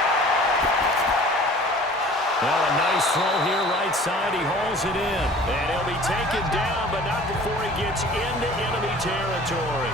Well, a nice throw here right side. He hauls it in. And he'll be taken down, but not before he gets into enemy territory.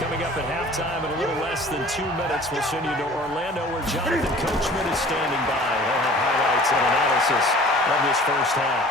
Coming up at halftime in a little less than 2 minutes, we'll send you to Orlando where Jonathan Coachman is standing by. We'll have highlights and analysis of this first half.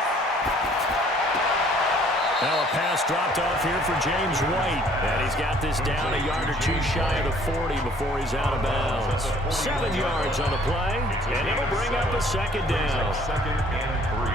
Now a pass dropped off here for James White. And he's got this down a yard or two shy of the 40 before he's out of bounds. 7 yards on the play, and it'll bring up a second down. Second and 3.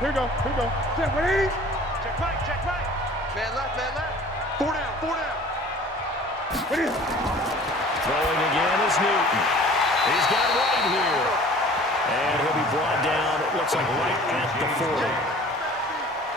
Here we go. Check 180. Check right. Man left. 4 down. Throwing again is Newton. He's got White here. And he'll be brought down, it looks like right at the 40.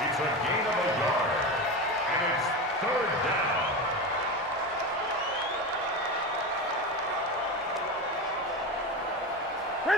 It's a gain of a yard. And it's third down.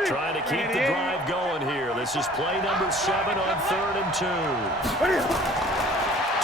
Trying to keep the drive going here. This is play number 7 on 3rd and 2.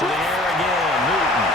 To the air again, Newton.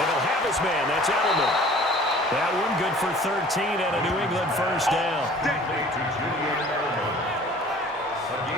And he'll have his man, that's Edelman. That one good for 13 and a New England first down.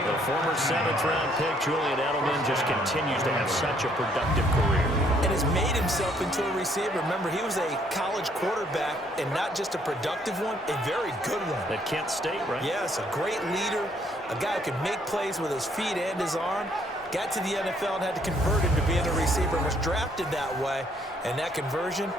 The former 7th-round pick, Julian Edelman, just continues to have such a productive career. And has made himself into a receiver. Remember, he was a college quarterback, and not just a productive one, a very good one. At Kent State, right? Yes, a great leader, a guy who can make plays with his feet and his arm. Got to the NFL and had to convert him to being a receiver and was drafted that way. And that conversion,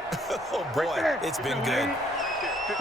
oh boy, it's been good.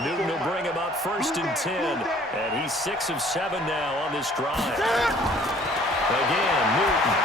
Newton will bring him up 1st and 10. And he's 6 of 7 now on this drive. Again, Newton.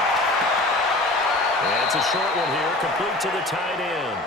And it's a short one here, complete to the tight end.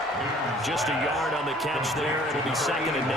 Just a yard on the catch there. It'll be 2nd and 9.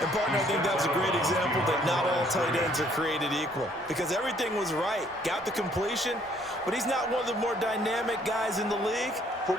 And, partner, I think that was a great example that not all tight ends are created equal. Because everything was right. Got the completion, but he's not one of the more dynamic guys in the league.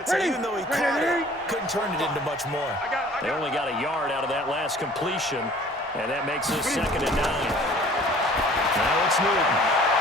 So even though he caught it, couldn't turn it into much more. They only got a yard out of that last completion, and that makes it 2nd and 9. Now it's Newton.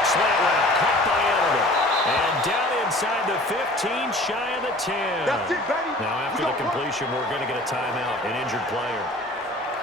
Slant route, caught by Edelman. And down inside the 15, shy of the 10. That's it, baby. Now after the completion, we're going to get a timeout, an injured player.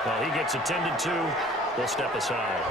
Well, he gets attended to. We'll step aside.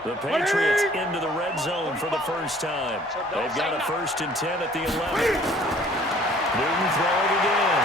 The Patriots into the red zone for the first time. They've got a 1st and 10 at the 11. Newton throwing again.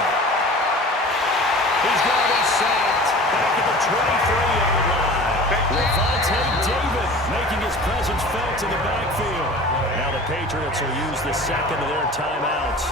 He's going to be sacked back at the 23-yard line. Levante David making his presence felt in the backfield. Now the Patriots will use the 2nd of their timeouts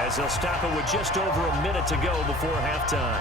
as they'll stop it with just over a minute to go before halftime.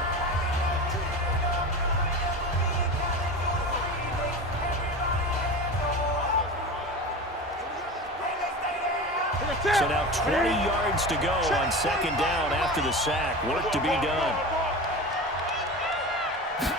So now 20 yards to go on 2nd down after the sack. Work to be done.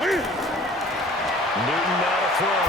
Newton now to throw.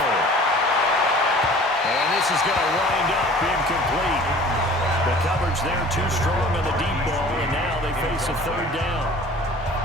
And this is going to wind up incomplete. The coverage there too strong on the deep ball, and now they face a 3rd down.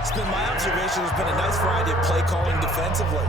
It's been my observation there's been a nice variety of play calling defensively.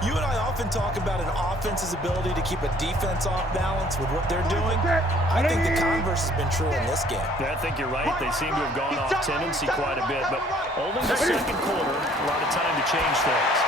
You and I often talk about an offense's ability to keep a defense off balance with what they're doing. I think the converse has been true in this game. I think you're right. They seem to have gone off tendency quite a bit, but Only the second quarter. A lot of time to change things.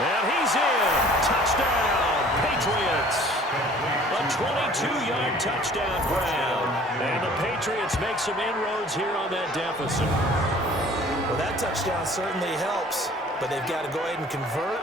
And he's in. Touchdown, Patriots. A 22-yard touchdown grab. And the Patriots make some inroads here on that deficit. Well, that touchdown certainly helps, but they've got to go ahead and convert,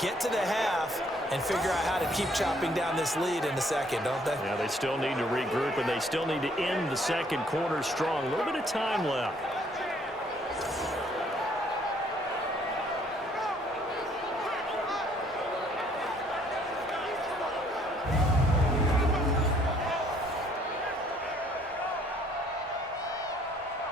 get to the half, and figure out how to keep chopping down this lead in the second, don't they? Yeah, they still need to regroup, and they still need to end the second quarter strong. A little bit of time left.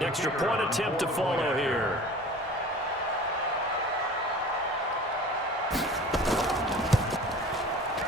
Extra point attempt to follow here.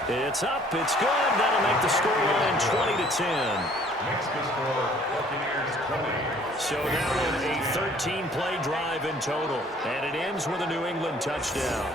It's up, it's good. That'll make the scoreline 20-10. Makes the score Buccaneers 20. So now in a 13-play drive in total, and it ends with a New England touchdown.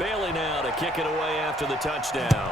Bailey now to kick it away after the touchdown.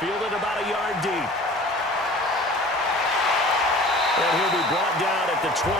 Fielded about a yard deep. And he'll be brought down at the 23,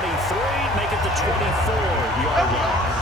make it the 24-yard line.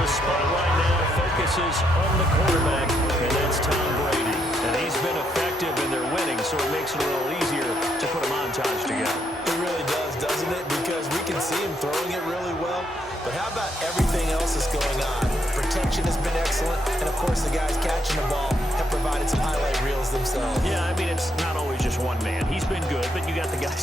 The spotlight now focuses on the quarterback, and that's Tom Brady. And he's been effective in their winning, so it makes it a little easier to put a montage together. It really does, doesn't it? Because we can see him throwing it really well. But how about everything else that's going on? Protection has been excellent, and of course the guys catching the ball have provided some highlight reels themselves. Yeah, I mean, it's not always just one man. He's been good, but you got the guys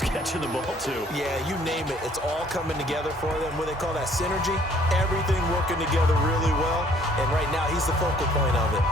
catching the ball too. Yeah, you name it. It's all coming together for them. What they call that synergy. Everything working together really well, and right now he's the focal point of it.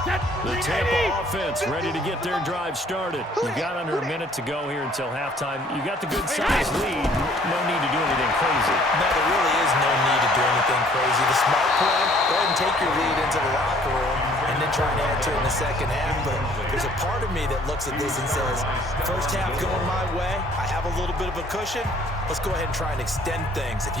The Tampa offense ready to get their drive started. You've got under a minute to go here until halftime. You got the good-sized lead. No need to do anything crazy. No, there really is no need to do anything crazy. The smart play, go ahead and take your lead into the locker room and then try and add to it in the second half. But there's a part of me that looks at this and says, first half going my way, I have a little bit of a cushion. Let's go ahead and try and extend things. If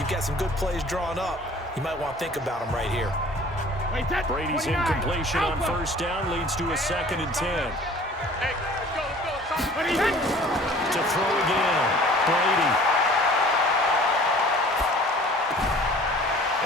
you've got some good plays drawn up, you might want to think about them right here. Brady's incompletion on first down leads to a 2nd and 10. Hey, let's go. To throw again, Brady.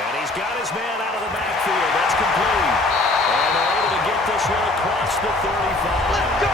And he's got his man out of the backfield. That's complete. And they're able to get this one across the 35.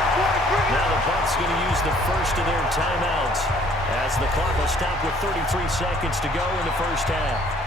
Now the Bucs going to use the first of their timeouts as the clock will stop with 33 seconds to go in the first half.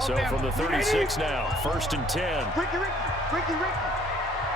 So from the 36 now, 1st and 10. Ricky.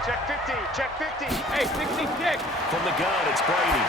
Check 50. Hey, 66. From the gun, it's Brady.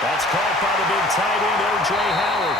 That's caught by the big tight end, O.J. Howard.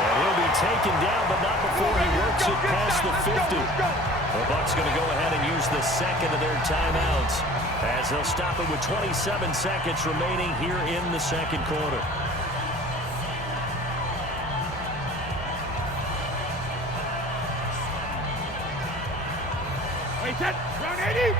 And he'll be taken down, but not before he works it past the 50. The Bucs going to go ahead and use the second of their timeouts as they'll stop it with 27 seconds remaining here in the second quarter. Round 80.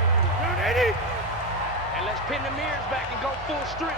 And let's pin the mirrors back and go full strip.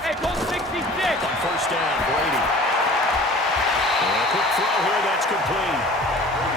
Hey, go 66. On first down, Brady. And a quick throw here, that's complete.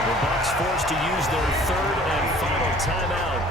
The Bucs forced to use their 3rd and final timeout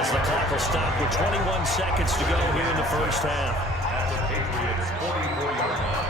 as the clock will stop with 21 seconds to go here in the first half. At the Patriots' 44-yard line.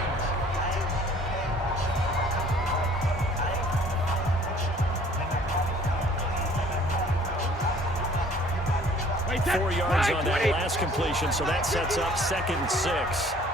4 yards on that last completion, so that sets up 2nd and 6.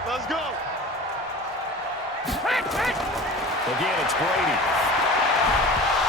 Let's go. Again, it's Brady.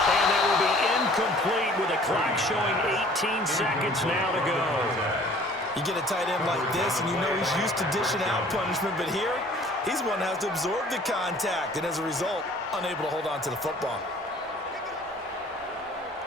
And it will be incomplete with a clock showing 18 seconds now to go. You get a tight end like this, and you know he's used to dishing out punishment, but here, he's one that has to absorb the contact, and as a result, unable to hold on to the football.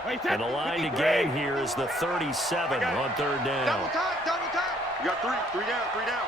And the line to gain here is the 37 on third down. Double time, double time. You got three down, three down.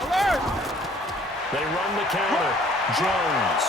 Alert! They run the counter. Jones.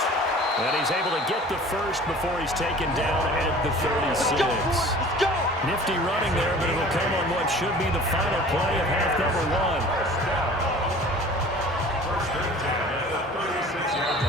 And he's able to get the first before he's taken down at the 36. Let's go. Nifty running there, but it'll come on what should be the final play of half number 1.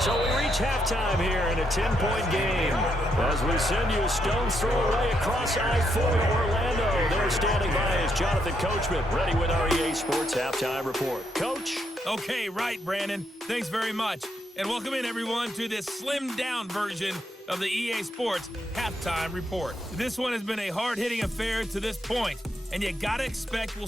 So we reach halftime here in a 10-point game. As we send you a stone's throw away across I-4 to Orlando. There standing by is Jonathan Coachman, ready with our EA Sports Halftime Report. Coach? Okay, right, Brandon. Thanks very much. And welcome in, everyone, to this slimmed-down version of the EA Sports Halftime Report. This one has been a hard-hitting affair to this point, and you got to expect we'll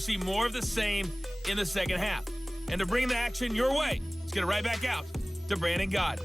see more of the same in the second half. And to bring the action your way, let's get it right back out to Brandon Gott.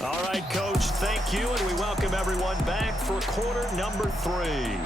All right, Coach, thank you, and we welcome everyone back for quarter number 3.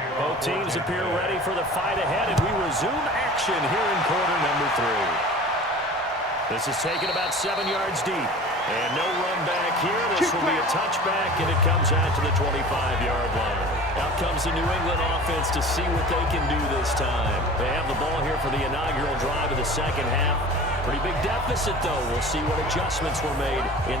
Both teams appear ready for the fight ahead, and we resume action here in quarter number 3. This is taken about 7 yards deep. And no run back here. This will be a touchback, and it comes out to the 25-yard line. Out comes the New England offense to see what they can do this time. They have the ball here for the inaugural drive of the second half. Pretty big deficit, though. We'll see what adjustments were made in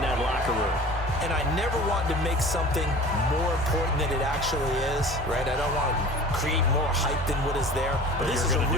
that locker room. And I never want to make something more important than it actually is, right? I don't want to create more hype than what is there. But this is I'm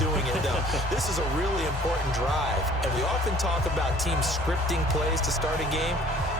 doing it, though. This is a really important drive. And we often talk about teams scripting plays to start a game.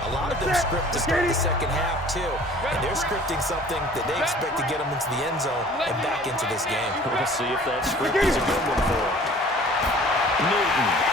A lot of them script to start the second half, too. And they're scripting something that they expect to get them into the end zone and back into this game. We'll see if that script is a good one for them. Newton.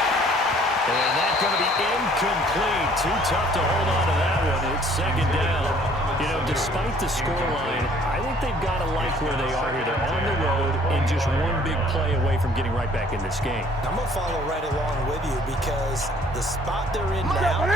And that's going to be incomplete. Too tough to hold on to that one. It's second down. You know, despite the scoreline, I think they've got to like where they are here. They're on the road and just one big play away from getting right back in this game. I'm going to follow right along with you because the spot they're in now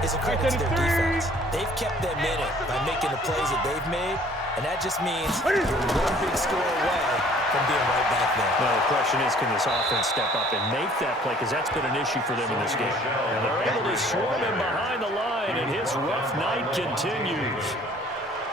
is a credit to their defense. They've kept them in it by making the plays that they've made, and that just means you're one big score away from being right back there. Well, the question is, can this offense step up and make that play? Because that's been an issue for them in this game. And they're able to swarm him behind the line, and his rough night continues.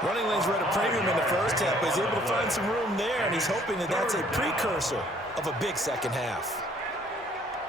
Running lanes were at a premium in the first half, but he's able to find some room there, and he's hoping that that's a precursor of a big second half.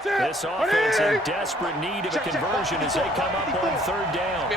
This offense in desperate need of a conversion as they come up on third down.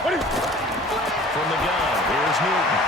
From the gun, here's Newton.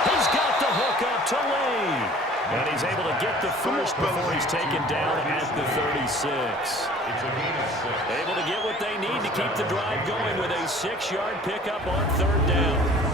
He's got the hook up to Lee. And he's able to get the first before he's taken down at the 36. Able to get what they need to keep the drive going with a 6-yard pickup on third down.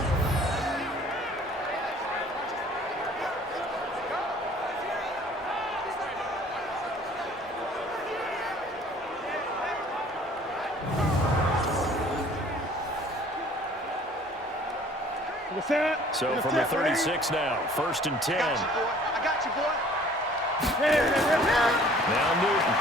So from the 36 now, 1st and 10. I got you, boy. Now Newton.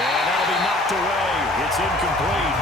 And that'll be knocked away. It's incomplete.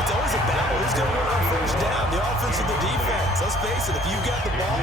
It's always a battle. Who's going to win on first down? The offense or the defense? Let's face it, if you've got the ball,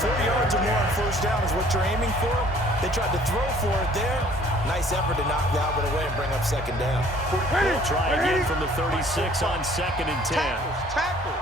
4 yards or more on first down is what you're aiming for. They tried to throw for it there. Nice effort to knock that one away and bring up second down. We'll try again from the 36 on 2nd and 10. Tackle.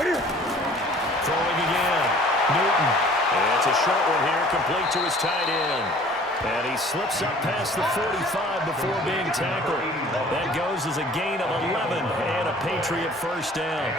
Throwing again. Newton. And it's a short one here, complete to his tight end. And he slips up past the 45 before being tackled. That goes as a gain of 11 and a Patriot first down.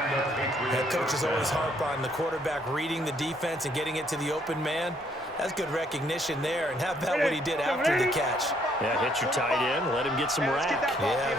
That coaches always harp on the quarterback reading the defense and getting it to the open man. That's good recognition there. And how about what he did after the catch? Yeah, hit your tight end, let him get some rack. Yeah,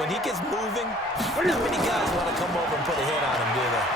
when he gets moving, not many guys want to come over and put a hit on him, do they?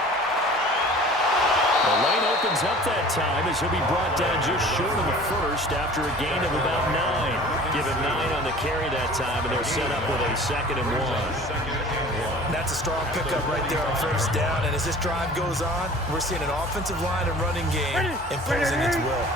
The lane opens up that time as he'll be brought down just short of the first after a gain of about 9. Give him 9 on the carry that time, and they're set up with a 2nd and 1. That's a strong pickup right there on first down. And as this drive goes on, we're seeing an offensive line and running game imposing its will.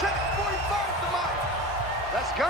Check 45 to Mike. Let's go.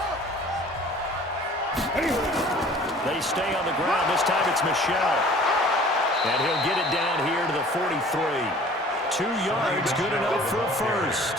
They stay on the ground. This time it's Michelle. And he'll get it down here to the 43. 2 yards, good enough for a first.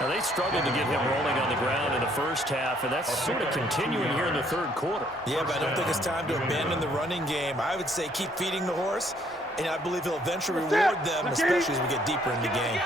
Now, they struggled to get him rolling on the ground in the first half, and that's sort of continuing here in the third quarter. Yeah, but I don't think it's time to abandon the running game. I would say keep feeding the horse, and I believe he'll eventually reward them, especially as we get deeper in the game.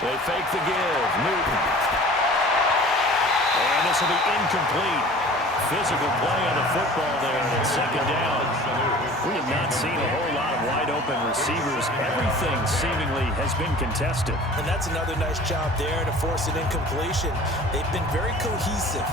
They fake the give. Newton. And this will be incomplete. Physical play on the football there on 2nd down. We have not seen a whole lot of wide-open receivers. Everything seemingly has been contested. And that's another nice job there to force an incompletion. They've been very cohesive,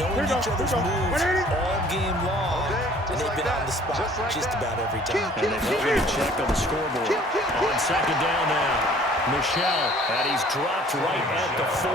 knowing each other's moves all game long, and they've been on the spot just about every time. And they've already checked on the scoreboard. On 2nd down now. Michelle, and he's dropped right at the 40.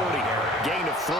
Gain of 3.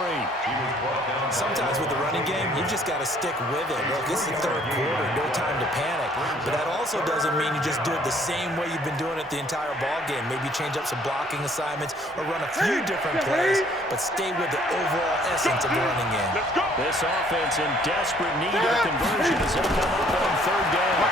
Sometimes with the running game, you just got to stick with it. Look, this is the third quarter, no time to panic. But that also doesn't mean you just do it the same way you've been doing it the entire ball game. Maybe change up some blocking assignments or run a few different plays, but stay with the overall essence of the running game. This offense in desperate need of conversion as they'll come up on 3rd down.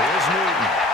Here's Newton.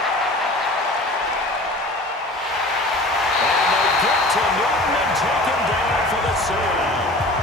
To Newton and take him down for the save.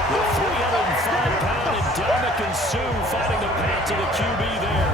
The 305-pound Ndamukong Suh fighting the path to the QB there.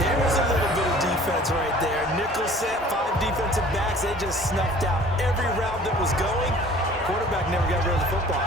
There was a little bit of defense right there. Nickel set, 5 defensive backs. They just snuffed out every route that was going. Quarterback never got rid of the football.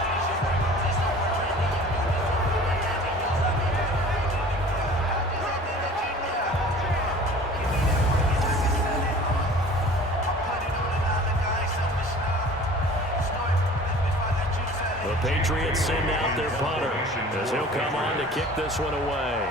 The Patriots send out their punter as he'll come on to kick this one away.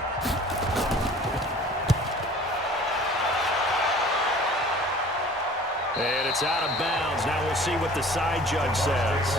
And it's out of bounds. Now we'll see what the side judge says.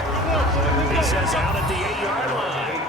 He says out at the 8-yard line.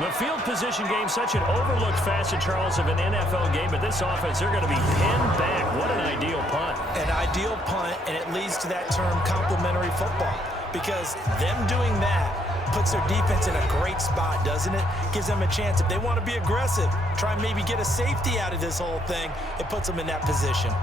The field position game, such an overlooked facet, Charles, of an NFL game, but this offense, they're going to be pinned back. What an ideal punt. An ideal punt, and it leads to that term complementary football, because them doing that puts their defense in a great spot, doesn't it? Gives them a chance. If they want to be aggressive, try and maybe get a safety out of this whole thing, it puts them in that position.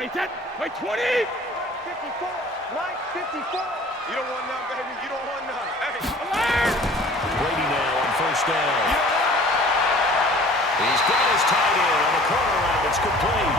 Wait, 10, wait, 20! 54, Mike, 54. You don't want none, baby. You don't want none. Hey. Brady now on first down. He's got his tight end on the corner route. It's complete.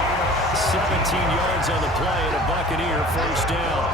17 yards on the play and a Buccaneer first down.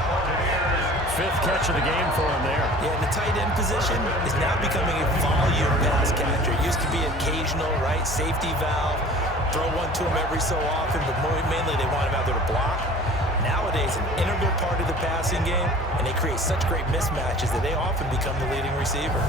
5th catch of the game for him there. Yeah, and the tight end position is now becoming a volume pass catcher. It used to be occasional, right? Safety valve. Throw one to him every so often, but mainly they want him out there to block. Nowadays, an integral part of the passing game, and they create such great mismatches that they often become the leading receiver.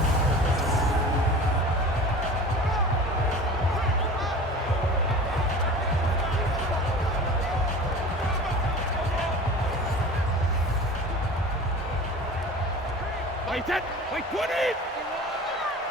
Wait, 10, wait, 20!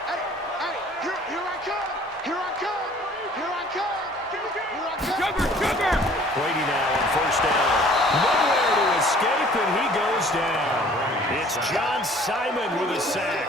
Hey, here I come. Here I come. Here I come. Jugger! Brady now on first down. Nowhere to escape, and he goes down. It's John Simon with a sack.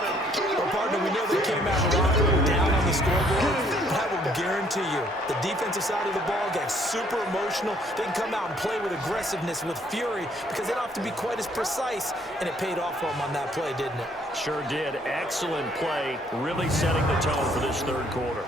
Well, partner, we know they came out of the locker room down on the scoreboard. But I will guarantee you, the defensive side of the ball gets super emotional. They can come out and play with aggressiveness, with fury, because they don't have to be quite as precise. And it paid off for them on that play, didn't it? Sure did. Excellent play, really setting the tone for this third quarter.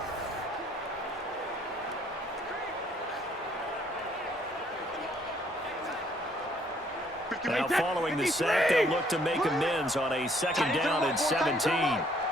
Now following the sack, they'll look to make amends on a second down and 17.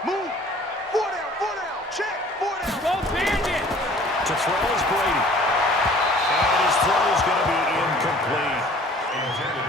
Move. 4 down. Check. 4 down. Go Bandit. To throw is Brady. And his throw is going to be incomplete.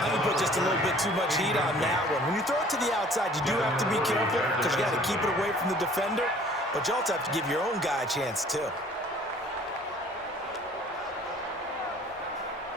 I think put just a little bit too much heat on that one. When you throw it to the outside, you do have to be careful because you got to keep it away from the defender, but you also have to give your own guy a chance too.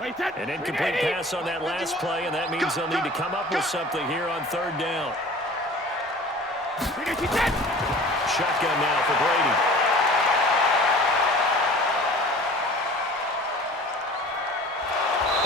An incomplete pass on that last play, and that means they'll need to come up with something here on third down. Shotgun now for Brady.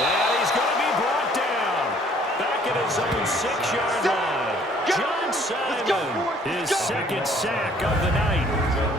And he's going to be brought down. Back at his own 6-yard line. John Simon, his second sack of the night.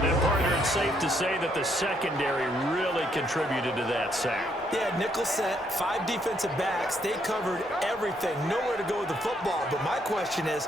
And partner, it's safe to say that the secondary really contributed to that sack. Yeah, nickel set, 5 defensive backs. They covered everything, nowhere to go with the football. But my question is,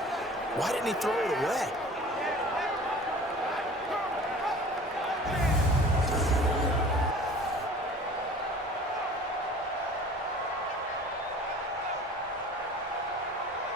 why didn't he throw it away?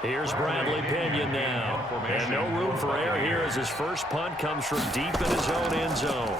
Here's Bradley Pinion now. And no room for error here as his first punt comes from deep in his own end zone.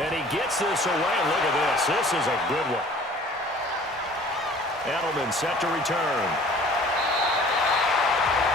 And he gets this away. Look at this. This is a good one. Edelman set to return.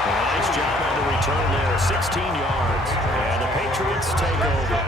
Nice job on the return there. 16 yards. And the Patriots take over.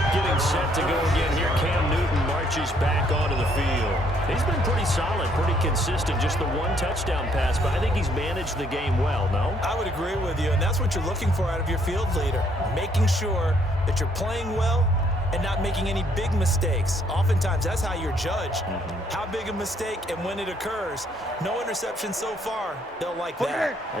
Getting set to go again here. Cam Newton marches back onto the field. He's been pretty solid, pretty consistent. Just the one touchdown pass, but I think he's managed the game well, no? I would agree with you, and that's what you're looking for out of your field leader. Making sure that you're playing well and not making any big mistakes. Oftentimes, that's how you're judged. How big a mistake and when it occurs. No interception so far. They'll like that. I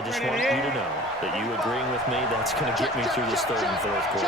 just want you to know that you agreeing with me, that's going to get me through this third and fourth quarter.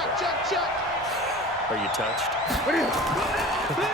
Are you touched?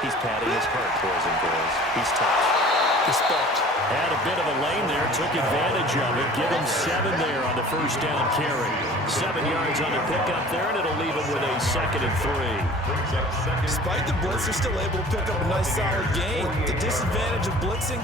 He's patting his heart, boys and girls. He's touched. Respect. Had a bit of a lane there, took advantage of it. Give him 7 there on the first down carry. 7 yards on the pickup there, and it'll leave him with a 2nd and 3. Despite the blitz, they're still able to pick up a nice solid gain. The disadvantage of blitzing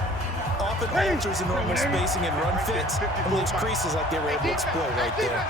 often alters the normal spacing and run fits and leaves creases like they were able to exploit right there.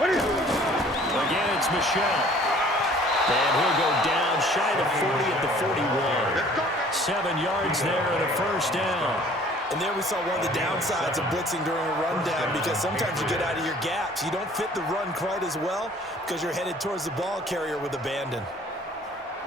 Again, it's Michelle. And he'll go down shy of 40 at the 41. 7 yards there and a first down. And there we saw one of the downsides of blitzing during a rundown because sometimes you get out of your gaps. You don't fit the run quite as well because you're headed towards the ball carrier with abandon.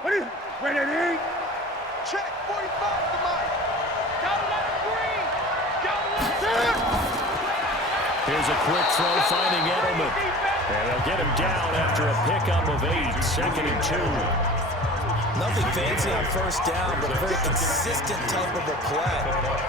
Check 45 to Mike. Here's a quick throw finding Edelman. And they'll get him down after a pickup of 8, 2nd and 2. Nothing fancy on first down, but a very consistent type of a play.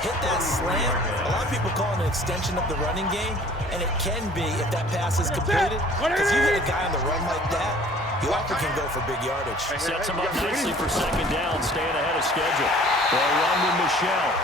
Hit that slant. A lot of people call it an extension of the running game, and it can be if that pass is completed. Because you hit a guy on the run like that, you often can go for big yardage. Sets him up nicely for 2nd down, staying ahead of schedule. They'll run with Michelle.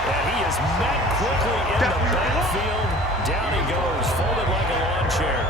And he is met quickly in the backfield. Down he goes, folded like a lawn chair.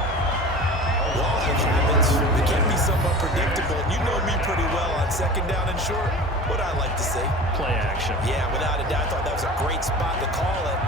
Well, it happens. It can be somewhat predictable. You know me pretty well on 2nd down and short. What I like to see. Play action. Yeah, without a doubt. I thought that was a great spot to call it.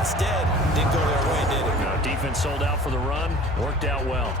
Instead, didn't go their way, did it? No, defense sold out for the run. Worked out well.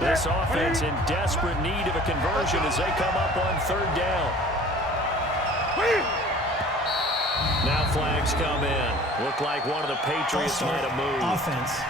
This offense in desperate need of a conversion as they come up on 3rd down. Now flags come in. Look like one of the Patriots might have moved. Offense.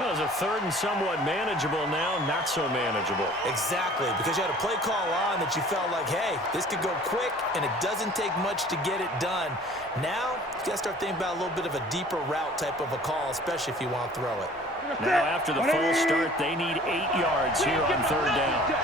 That was a 3rd and somewhat manageable now, not so manageable. Exactly, because you had a play call on that you felt like, hey, this could go quick, and it doesn't take much to get it done. Now, you got to start thinking about a little bit of a deeper route type of a call, especially if you want to throw it. Now, after the false start, they need 8 yards here on 3rd down.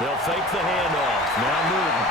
They'll fake the handoff. Now Newton.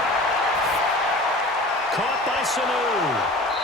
Caught by Sanu.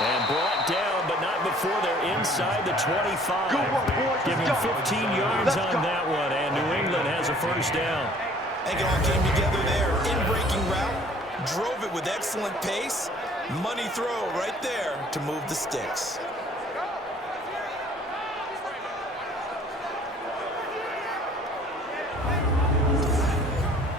And brought down, but not before they're inside the 25. Good work, boys. Giving 15 yards on that one, and New England has a first down. I think it all came together there. In-breaking route, drove it with excellent pace. Money throw right there to move the sticks.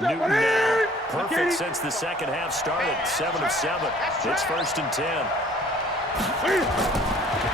Newton now perfect since the second half started. 7 of 7. It's 1st and 10.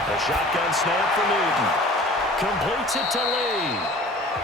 A shotgun snap for Newton. Completes it to Lee.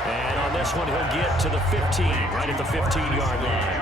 And on this one, he'll get to the 15, right at the 15-yard line.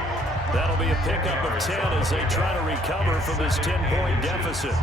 That'll be a pickup of 10 as they try to recover from this 10-point deficit.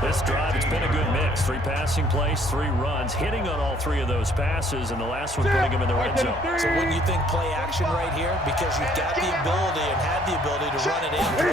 This drive, it's been a good mix. 3 passing plays, 3 runs, hitting on all 3 of those passes, and the last one putting them in the red zone. So wouldn't you think play action right here? Because you've got the ability and had the ability to run it in, go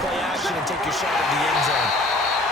play action and take your shot at the end zone.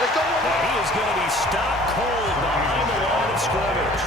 And he is going to be stopped cold behind the line of scrimmage.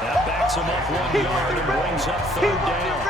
That backs him up 1 yard and brings up 3rd down.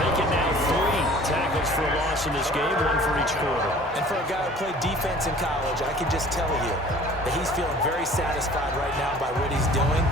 Make it now 3 tackles for a loss in this game, 1 for each quarter. And for a guy who played defense in college, I can just tell you that he's feeling very satisfied right now by what he's doing,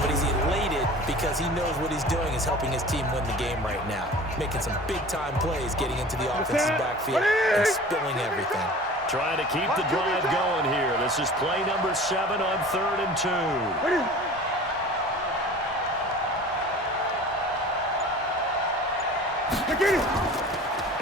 but he's elated because he knows what he's doing is helping his team win the game right now, making some big-time plays, getting into the offensive backfield and spilling everything. Trying to keep the drive going here. This is play number 7 on 3rd and 2.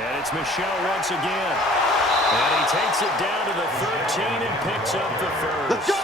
And it's Michel once again. And he takes it down to the 13 and picks up the first. Let's go.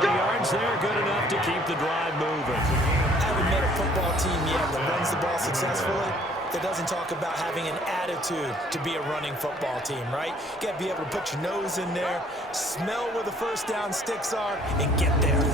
3 yards there, good enough to keep the drive moving. I haven't met a football team yet that runs the ball successfully that doesn't talk about having an attitude to be a running football team, right? You got to be able to put your nose in there, smell where the first down sticks are, and get there.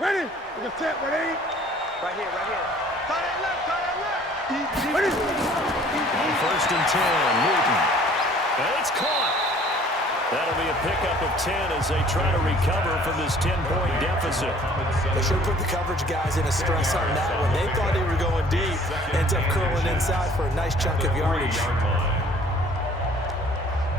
Ready? We're gonna tap, ready? Right here. Tie that left. Ready? On 1st and 10, Newton. And it's caught. That'll be a pickup of 10 as they try to recover from this 10-point deficit. They should have put the coverage guys in a stress on that one. They thought they were going deep. Ends up curling inside for a nice chunk of yardage.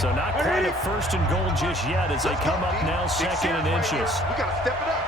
So not quite a 1st and goal just yet as they come up now 2nd and inches. We got to step it up.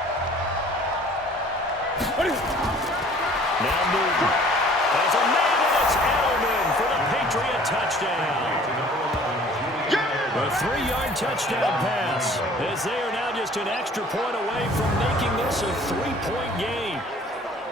Now Newton has a man, and it's Edelman for the Patriot touchdown. A 3-yard touchdown pass as they are now just an extra point away from making this a 3-point game.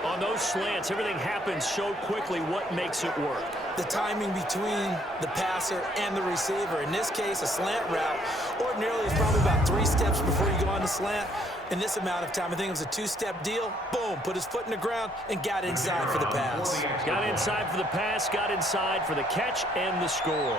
On those slants, everything happens so quickly. What makes it work? The timing between the passer and the receiver. In this case, a slant route ordinarily is probably about 3 steps before you go on the slant. In this amount of time, I think it was a 2-step deal. Boom, put his foot in the ground and got inside for the pass. Got inside for the pass, got inside for the catch and the score.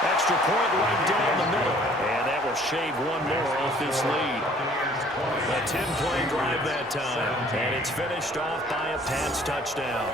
Extra point right down the middle. And that will shave 1 more off this lead. A 10-play drive that time. And it's finished off by a Pats touchdown.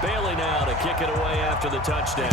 Bailey now to kick it away after the touchdown.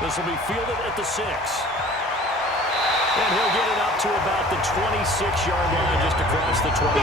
This will be fielded at the 6. And he'll get it up to about the 26-yard line just across the 25.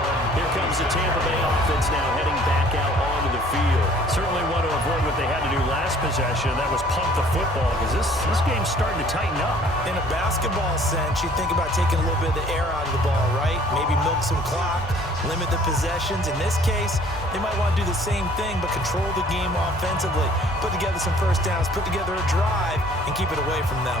Here comes the Tampa Bay offense now heading back out onto the field. Certainly want to avoid what they had to do last possession. That was pump the football because this game's starting to tighten up. In a basketball sense, you think about taking a little bit of the air out of the ball, right? Maybe milk some clock, limit the possessions. In this case, they might want to do the same thing but control the game offensively. Put together some first downs, put together a drive, and keep it away from them.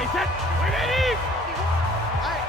Wait, set. Wait, ready? All right.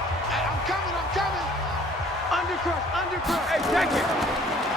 I'm coming. Undercrush. Hey, check it.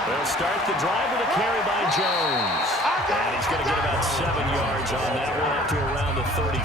They'll start the drive with a carry by Jones. And he's going to get about 7 yards on that one up to around the 33.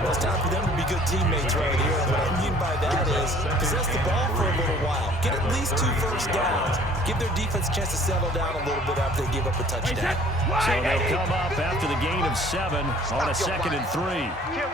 Well, it's time for them to be good teammates right here. And what I mean by that is possess the ball for a little while. Get at least 2 first downs. Give their defense a chance to settle down a little bit after they give up a touchdown. So they'll come up after the gain of 7 on a 2nd and 3. Kill.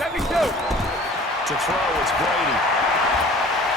72. To throw, it's Brady.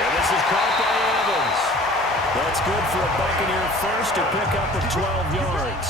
And this is caught by Evans. That's good for a Buccaneer first to pick up of 12 yards.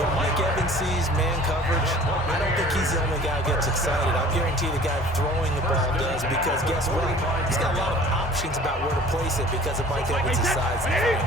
When Mike Evans sees man coverage, I don't think he's the only guy who gets excited. I'll guarantee the guy throwing the ball does, because guess what? He's got a lot of options about where to place it because of Mike Evans' size and frame.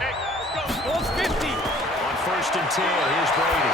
Hey, let's go. 50. On 1st and 10, here's Brady.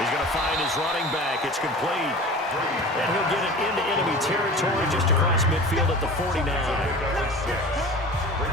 He's going to find his running back. It's complete. And he'll get it into enemy territory just across midfield at the 49. Brings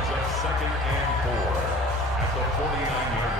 up 2nd and 4 at the 49-yard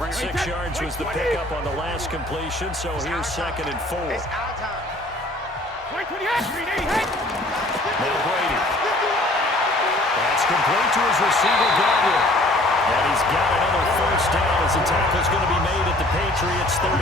line. 6 yards was the pickup on the last completion, so here's 2nd and 4. It's our time. Now Brady. That's complete to his receiver, Godwin. And he's got another first down as the tackle's going to be made at the Patriots 36.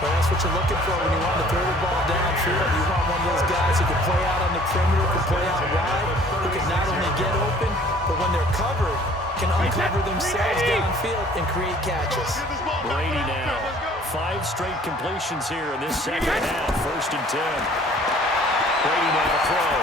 Well, that's what you're looking for when you want to throw the ball downfield. You want one of those guys who can play out on the perimeter, can play out wide, who can not only get open, but when they're covered, can uncover themselves downfield and create catches. Brady now. 5 straight completions here in this second half. 1st and 10. Brady now to throw.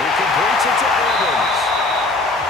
He completes it to Evans.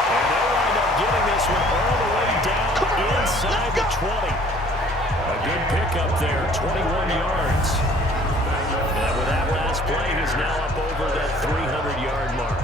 And they'll wind up getting this one all the way down inside the 20. A good pickup there, 21 yards. And with that last play, he's now up over that 300-yard mark.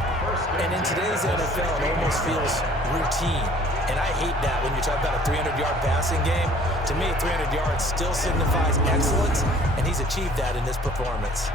And in today's NFL, it almost feels routine. And I hate that when you talk about a 300-yard passing game. To me, 300 yards still signifies excellence, and he's achieved that in this performance.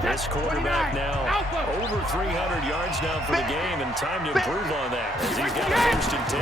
This quarterback now over 300 yards now for the game, and time to improve on that as he's got a 1st and 10.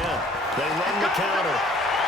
They run the counter.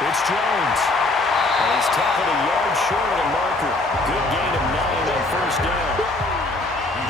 It's Jones. And he's tackled a yard short of the marker. Good gain of 9 on 1st down.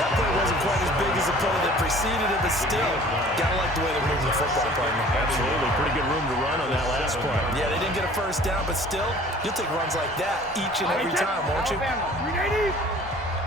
That play wasn't quite as big as the play that preceded it, but still, gotta like the way they're moving the football, partner. Absolutely. Pretty good room to run on that last play. Yeah, they didn't get a first down, but still, you'll take runs like that each and every time, won't you? Alabama, 380.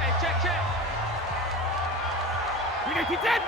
Hey, check. 380, 10.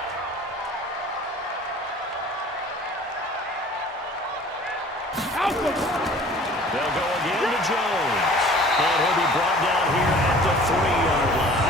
They'll go again to Jones. And he'll be brought down here at the 3-yard line.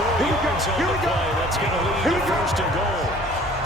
4 yards on the play. That's going to lead to 1st and goal.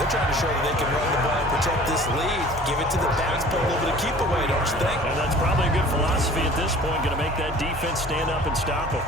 They're trying to show that they can run the ball and protect this lead. Give it to the backs, put a little bit of keep away, don't you think? And that's probably a good philosophy at this point. Going to make that defense stand up and stop them.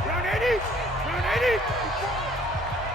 Round 80.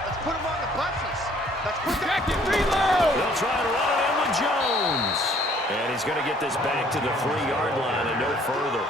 Let's put him on the buses. Let's put them. Jacket, reload. They'll try to run it in with Jones. And he's going to get this back to the 3-yard line and no further.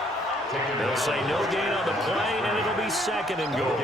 They'll say no gain on the play, and it'll be 2nd and goal.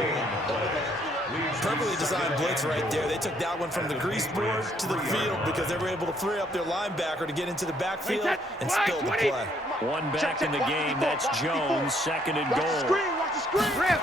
Perfectly designed blitz right there. They took that one from the grease board to the field because they were able to free up their linebacker to get into the backfield and spill the play. One back in the game. That's Jones. 2nd and goal. Watch the screen.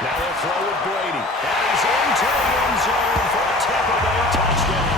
Now they'll throw with Brady. And he's into the end zone for a Tampa Bay touchdown.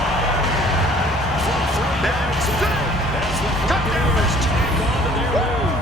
From 3 yards out, as the Buccaneers tack on to their lead.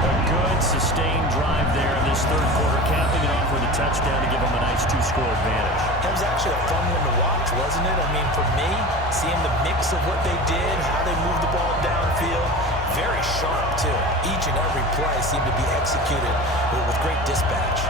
A good sustained drive there in this 3rd quarter, capping it off with a touchdown to give them a nice 2-score advantage. It was actually a fun one to watch, wasn't it? I mean, for me, seeing the mix of what they did, how they moved the ball downfield, very sharp, too. Each and every play seemed to be executed with great dispatch.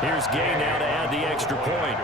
Here's Gay now to add the extra point.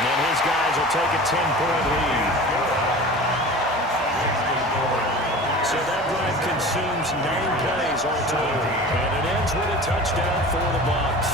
And his guys will take a 10-point lead. consumes 9 plays all total. And it ends with a touchdown for the Bucks.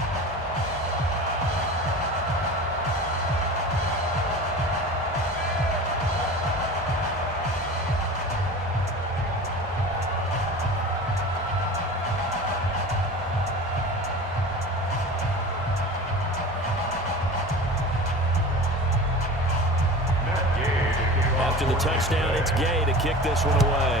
After the touchdown, it's Gay to kick this one away.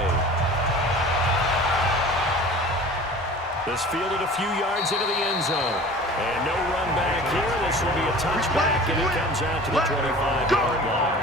This fielded a few yards into the end zone. And no run back here. This will be a touchback, and it comes out to the 25-yard line.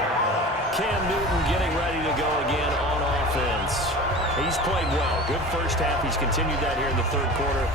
Cam Newton getting ready to go again on offense. He's played well. Good first half. He's continued that here in the third quarter.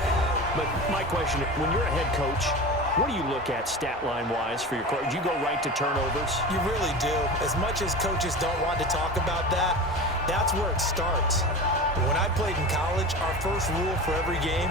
But my question, when you're a head coach, what do you look at stat line-wise for your coach? Do you go right to turnovers? You really do. As much as coaches don't want to talk about that, that's where it starts. When I played in college, our first rule for every game,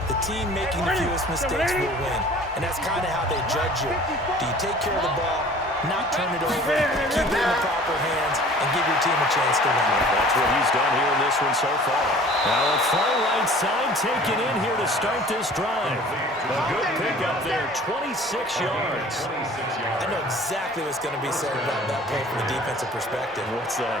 the team making the fewest mistakes will win. And that's kind of how they judge you. Do you take care of the ball, not turn it over, keep it in the proper hands, and give your team a chance to win? That's what he's done here in this one so far. Now a far right side taken in here to start this drive. A good pickup there, 26 yards. I know exactly what's going to be said about that play from the defensive perspective. What's that?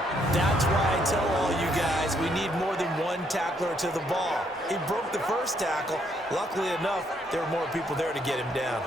That's why I tell all you guys we need more than one tackler to the ball. He broke the first tackle. Luckily enough, there were more people there to get him down.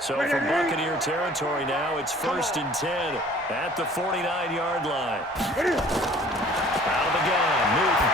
So from Buccaneer territory now, it's 1st and 10 at the 49-yard line. Out of the gun, Newton.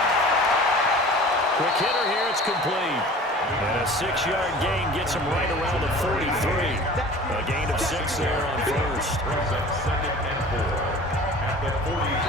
Quick hitter here, it's complete. And a 6-yard gain gets him right around the 43. A gain of 6 there on first. Brings up 2nd and 4 at the 43-yard line.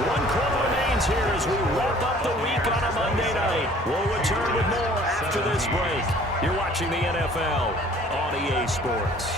One quarter remains here as we wrap up the week on a Monday night. We'll return with more after this break. You're watching the NFL on EA Sports.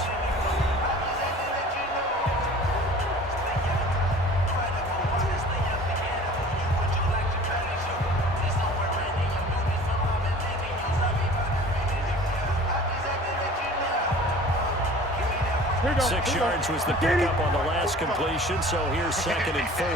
Go, 6 yards was the pickup on the last completion, so here's 2nd and 4.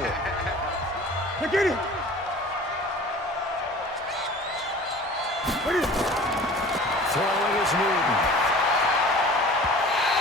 Get it. Throwing is Newton.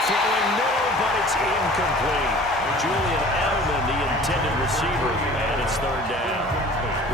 Throwing no, but it's incomplete. Julian Edelman, the intended receiver, and it's 3rd down.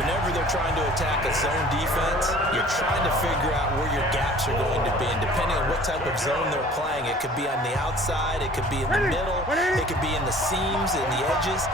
Whenever they're trying to attack a zone defense, you're trying to figure out where your gaps are going to be. And depending on what type of zone they're playing, it could be on the outside, it could be in the middle, it could be in the seams and the edges.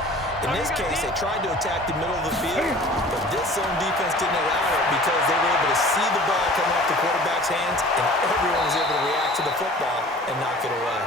In this case, they tried to attack the middle of the field, but this zone defense didn't allow it because they were able to see the ball come off the quarterback's hands, and everyone was able to react to the football and knock it away.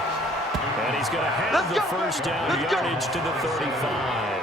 And he's going to have the first down yardage to the 35.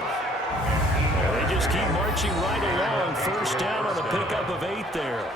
They just keep marching right along. First down on a pickup of 8 there.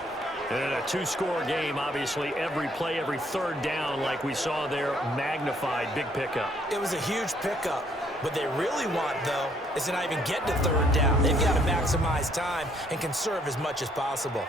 And a 2-score game, obviously. Every play, every 3rd down, like we saw there, magnified. Big pickup. It was a huge pickup. What they really want, though, is to not even get to 3rd down. They've got to maximize time and conserve as much as possible.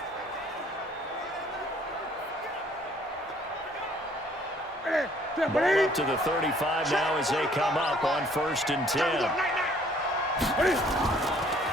Ball up to the 35 now as they come up on 1st and 10.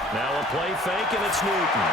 Now a play fake, and it's Newton.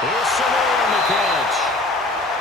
Here's Samir on the catch.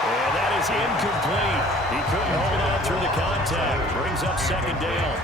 And that is incomplete. He couldn't hold on through the contact. Brings up 2nd down.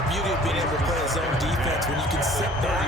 The beauty of being able to play a zone defense, when you can sit back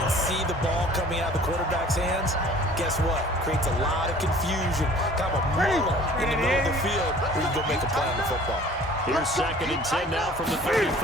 and see the ball coming out of the quarterback's hands, guess what? Creates a lot of confusion, kind of a muddle in the middle of the field where you go make a play on the football. Here's 2nd and 10 now from the 35. Newton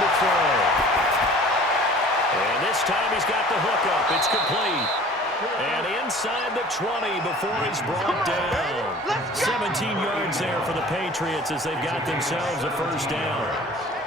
to throw. And this time he's got the hook up. It's complete. And inside the 20 before he's brought down. 17 yards there for the Patriots as they've got themselves a first down.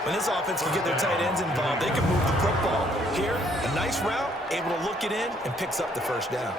When this offense can get their tight ends involved, they can move the football. Here, a nice route, able to look it in, and picks up the first down.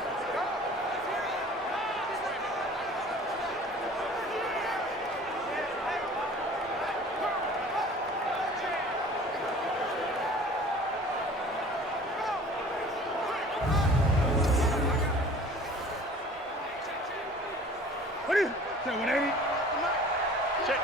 What is it? 180? Check.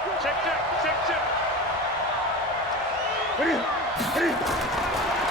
What is it?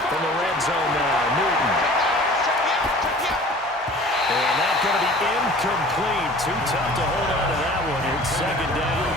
From the red zone now, Newton. And that's going to be incomplete. Too tough to hold on to that one. It's second down.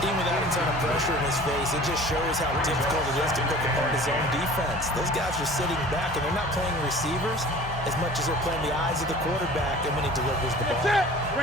Even without a ton of pressure in his face, it just shows how difficult it is to pick apart his own defense. Those guys are sitting back, and they're not playing receivers as much as they're playing the eyes of the quarterback and when he delivers the ball.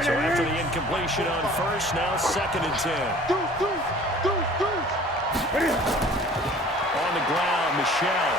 So after the incompletion on first, now second and 10. On the ground, Michel.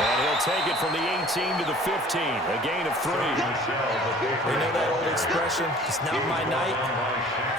And he'll take it from the 18 to the 15. A gain of 3. We know that old expression, it's not my night.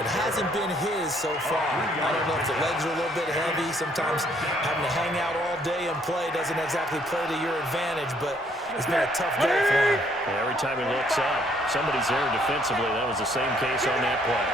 It hasn't been his so far. I don't know if the legs are a little bit heavy. Sometimes having to hang out all day and play doesn't exactly play to your advantage, but it's been a tough day for him. And every time he looks up, somebody's there defensively. That was the same case on that play.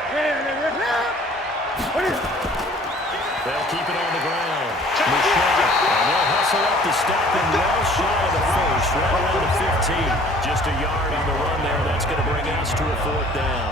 They'll keep it on the ground. Michel, and they'll hustle up to stop him well shy of the first, right around the 15. Just a yard on the run there. That's going to bring us to a fourth down.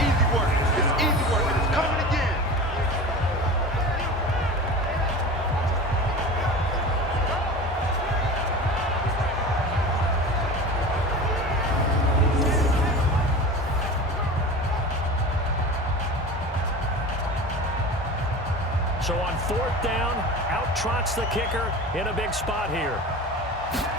Easy work. It's easy work, and it's coming again. So on fourth down, out trots the kicker in a big spot here.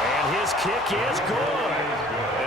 And his kick is good.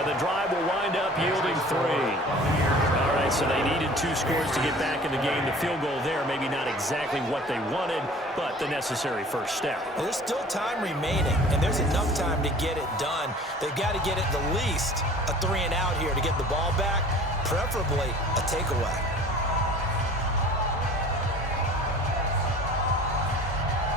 And the drive will wind up yielding 3. All right, so they needed 2 scores to get back in the game. The field goal there, maybe not exactly what they wanted, but the necessary first step. Well, there's still time remaining, and there's enough time to get it done. They've got to get it the least a 3 and out here to get the ball back, preferably a takeaway.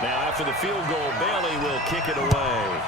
Now, after the field goal, Bailey will kick it away.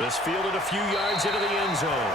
This fielded a few yards into the end zone.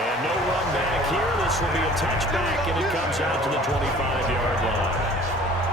And no run back here. This will be a touchback, and it comes out to the 25-yard line.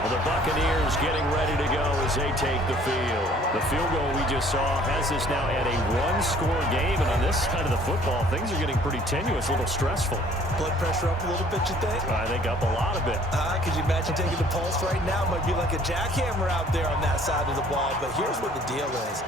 Well, the Buccaneers getting ready to go as they take the field. The field goal we just saw has us now at a 1-score game, and on this side of the football, things are getting pretty tenuous, a little stressful. Blood pressure up a little bit, you think? I think up a lot of it. Could you imagine taking the pulse right now? Might be like a jackhammer out there on that side of the ball, but here's what the deal is.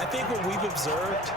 I think what we've observed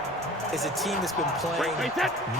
is a team that's been playing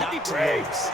not to lose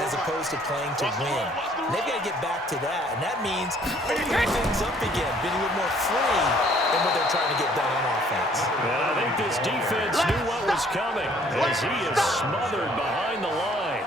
as opposed to playing to win. And they've got to get back to that, and that means opening things up again, being a little more free than what they're trying to get done on offense. And I think this defense knew what was coming as he is smothered behind the line.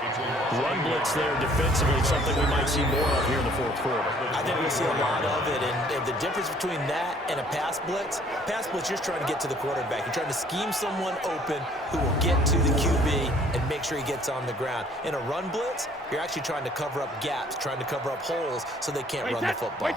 Run blitz there defensively, something we might see more of here in the fourth quarter. I think we'll see a lot of it, and the difference between that and a pass blitz, you're just trying to get to the quarterback. You're trying to scheme someone open who will get to the QB and make sure he gets on the ground. In a run blitz, you're actually trying to cover up gaps, trying to cover up holes so they can't run the football.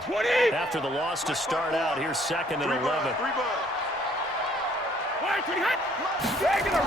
After the loss to start out, here's 2nd and 11. Regular.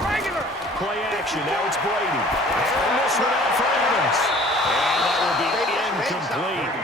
Play action. Now it's Brady. And this one out for Evans. And that will be incomplete.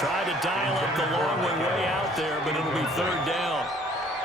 Tried to dial up the long way out there, but it'll be 3rd down.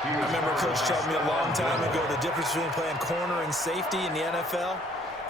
I remember Coach telling me a long time ago the difference between playing corner and safety in the NFL.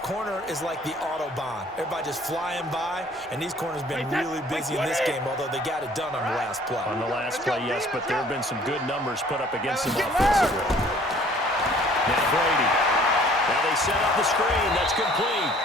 Corner is like the Autobahn. Everybody just flying by, and these corners have been really busy in this game, although they got it done on the last play. On the last play, yes, but there have been some good numbers put up against them offensively. Now Brady. Now they set up the screen. That's complete.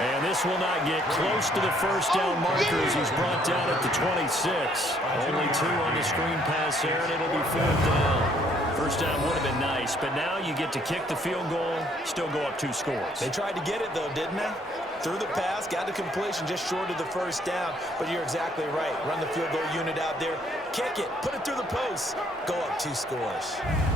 And this will not get close to the first down marker as he's brought down at the 26. Only 2 on the screen pass there, and it'll be 4th down. First down would have been nice, but now you get to kick the field goal, still go up 2 scores. They tried to get it, though, didn't they? Threw the pass, got the completion just short of the first down, but you're exactly right. Run the field goal unit out there, kick it, put it through the post, go up 2 scores.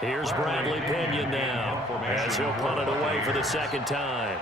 Here's Bradley Pinion now, as he'll punt it away for the second time.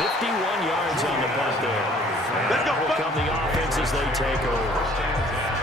51 yards on the punt there. And out will come the offense as they take over.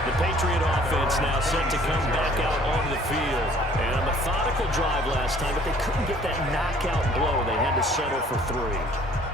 The Patriot offense now set to come back out onto the field. And a methodical drive last time, but they couldn't get that knockout blow. They had to settle for 3.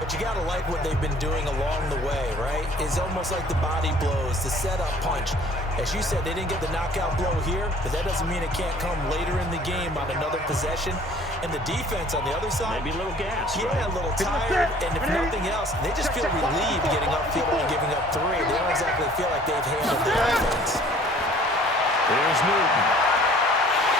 But you got to like what they've been doing along the way, right? It's almost like the body blows, the setup punch. As you said, they didn't get the knockout blow here, but that doesn't mean it can't come later in the game on another possession. And the defense on the other side, maybe a little gas. Yeah, right? A little tired. And if nothing else, they just feel relieved getting upfield and giving up 3. They don't exactly feel like they've handled their offense. There's Newton.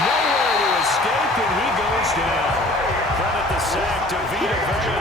Nowhere to escape, and he goes down. Credit the sack to Vita Vea.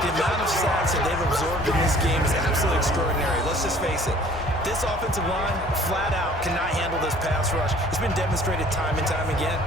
The amount of sacks that they've absorbed in this game is absolutely extraordinary. Let's just face it. This offensive line, flat out, cannot handle this pass rush. It's been demonstrated time and time again.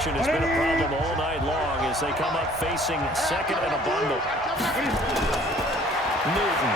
Has been a problem all night long as they come up facing second and a bundle. Newton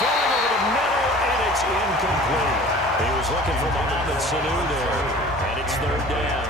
throwing over the middle, and it's incomplete. He was looking for Mohamed Sanu there, and it's 3rd down.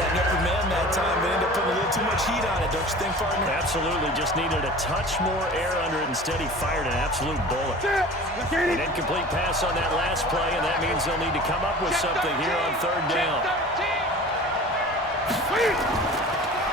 Had an upper man that time, but ended up putting a little too much heat on it, don't you think, partner? Absolutely, just needed a touch more air under it. Instead, he fired an absolute bullet. An incomplete pass on that last play, and that means they'll need to come up with something here on 3rd down.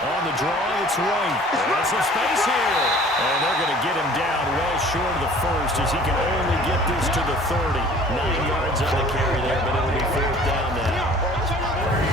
On the draw, it's White. There's some space here. And they're going to get him down well short of the first as he can only get this to the 30. 9 yards on the carry there, but it'll be 4th down now.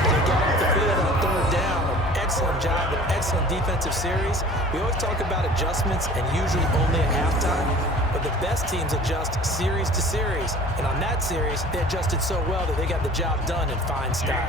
They got off the field on 3rd down. Excellent job, an excellent defensive series. We always talk about adjustments and usually only at halftime, but the best teams adjust series to series. And on that series, they adjusted so well that they got the job done in fine style.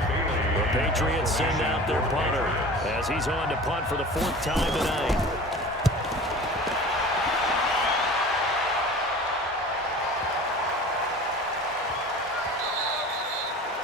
The Patriots send out their punter as he's on to punt for the 4th time tonight.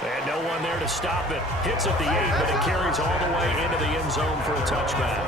And no one there to stop it. Hits at the 8, but it carries all the way into the end zone for a touchback.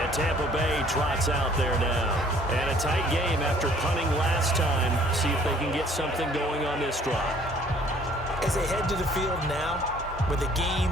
And Tampa Bay trots out there now. And a tight game after punting last time. See if they can get something going on this drive. As they head to the field now, with the game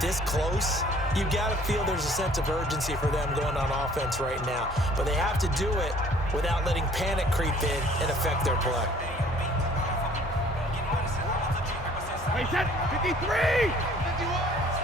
this close, you got to feel there's a sense of urgency for them going on offense right now. But they have to do it without letting panic creep in and affect their play. Hey, set, 53! 51!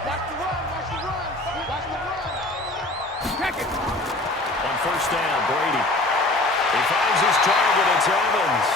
Watch the run, watch the run, watch the run! Check it! On 1st down, Brady. He finds his target, it's Evans.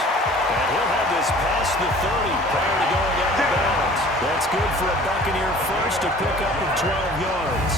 And he'll have this past the 30 prior to going out of bounds. That's good for a Buccaneer first to pick up of 12 yards.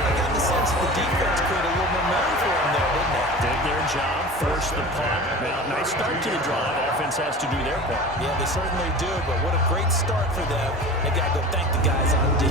I got the sense that the defense created a little momentum for them there, didn't they? Did their job, forced the punt. Now, nice start to the drive. Offense has to do their part. Yeah, they certainly do, but what a great start for them. They got to go thank the guys on D.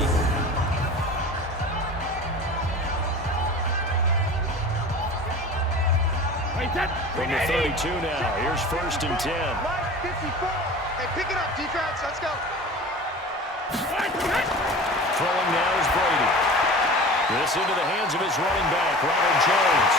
From the 32 now, here's 1st and 10. 54. Hey, pick it up, defense. Let's go. Throwing now is Brady. This into the hands of his running back, Ronald Jones.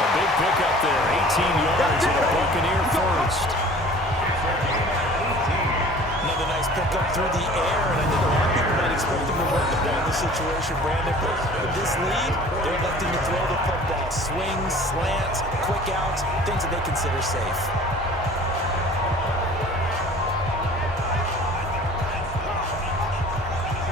A big pickup there, 18 yards and a Buccaneer first. Another nice pickup through the air, and I think a lot of people might expect them to run the ball in this situation, Brandon, but with this lead, they're electing to throw the football. Swings, slants, quick outs, things that they consider safe.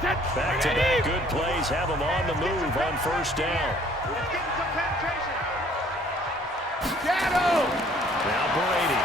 Back-to-back good plays have them on the move on first down. Now Brady.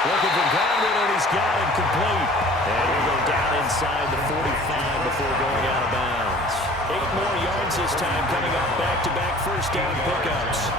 Looking for Godwin, and he's got it complete. And he'll go down inside the 45 before going out of bounds. 8 more yards this time, coming up back-to-back first down pickups.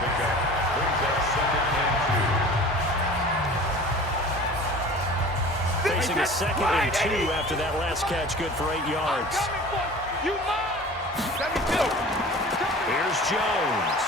Facing a 2nd and 2 after that last catch, good for 8 yards. Here's Jones.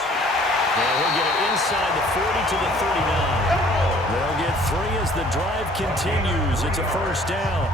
Now he'll get it inside the 40 to the 39. They'll get 3 as the drive continues. It's a first down.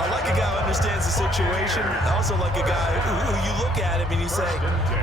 I like a guy who understands the situation. I also like a guy who you look at him and you say,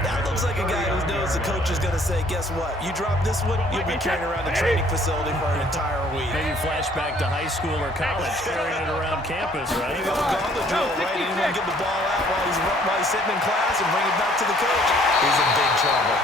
that looks like a guy who knows the coach is going to say, guess what? You drop this one, you'll be carrying around the training facility for an entire week. Maybe flashback to high school or college, carrying it around campus, right? You go gauntlet drill, right? Anyone get the ball out while he's sitting in class and bring it back to the coach? He's in big trouble.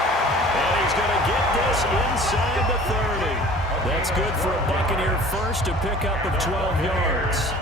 And he's going to get this inside the 30. That's good for a Buccaneer first, a pickup of 12 yards.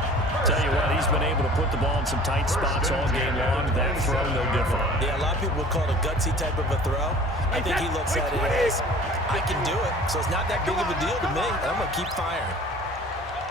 Tell you what, he's been able to put the ball in some tight spots all game long. That throw, no different. Yeah, a lot of people would call it a gutsy type of a throw. I think he looks at it as, I can do it, so it's not that big of a deal to me. I'm going to keep firing.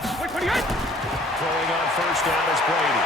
Throwing on first down is Brady.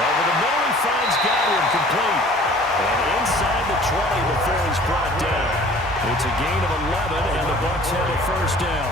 Over the middle, he finds Godwin complete. And inside the 20 before he's brought down. It's a gain of 11, and the Bucs have a first down.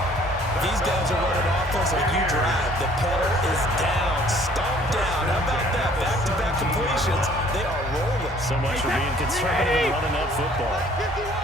These guys are running offense like you drive. The pedal is down, stomped down. How about that? Back-to-back completions. They are rolling. So much for being conservative and running that football.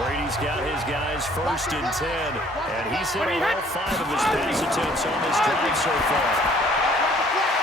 Brady's got his guys first and 10, and he's hit on all 5 of his pass attempts on this drive so far.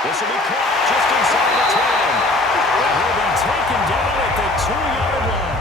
This will be caught just inside the 10. And he'll be taken down at the 2-yard line.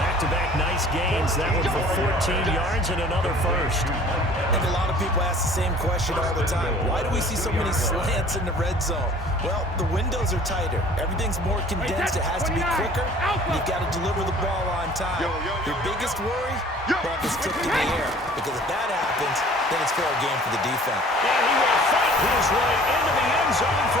Back-to-back nice gains. That one for 14 yards and another first. I think a lot of people ask the same question all the time. Why do we see so many slants in the red zone? Well, the windows are tighter. Everything's more condensed. It has to be quicker. And you've got to deliver the ball on time. Your biggest worry? Ball gets tipped in the air. Because if that happens, then it's fair game for the defense. And he will fight his way into the end zone for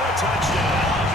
a touchdown.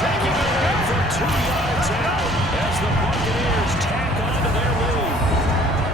Taking it in for 2 yards out as the Buccaneers tack onto their lead.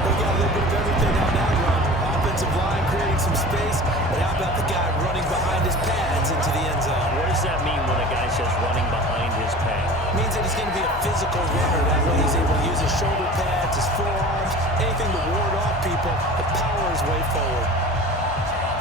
We got a little bit of everything on that run. Offensive line creating some space, but how about the guy running behind his pads into the end zone? What does that mean when a guy says running behind his pad? It means that he's going to be a physical runner. That way he's able to use his shoulder pads, his forearms, anything to ward off people, but power his way forward.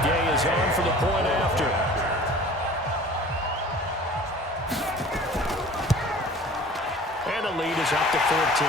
Gay is on for the point after. And the lead is up to 14.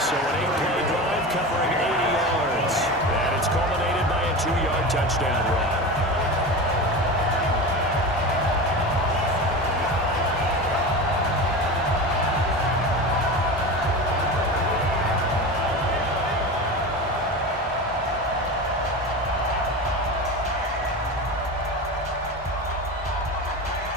So an 8-play drive covering 80 yards. And it's culminated by a 2-yard touchdown run.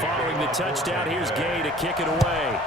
Following the touchdown, here's Gay to kick it away.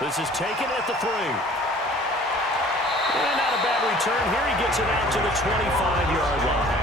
This is taken at the 3. And not a bad return. Here he gets it out to the 25-yard line.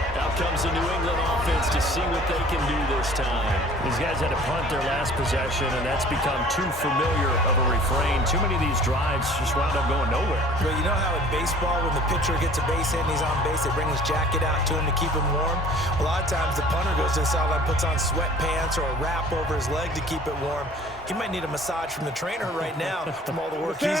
Out comes the New England offense to see what they can do this time. These guys had to punt their last possession, and that's become too familiar of a refrain. Too many of these drives just wound up going nowhere. Well, you know how in baseball, when the pitcher gets a base hit and he's on base, they bring his jacket out to him to keep him warm? A lot of times the punter goes to the sideline, puts on sweatpants or a wrap over his leg to keep it warm. He might need a massage from the trainer right now from all the work he's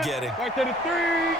getting. Right to the 3. Man,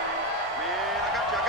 I got you.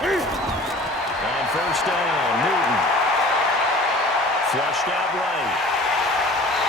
On first down, Newton. Flushed out right.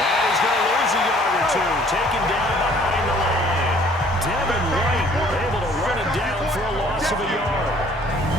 And he's going to lose a yard or two. Taken down behind the line. Devin White able to run it down for a loss of a yard.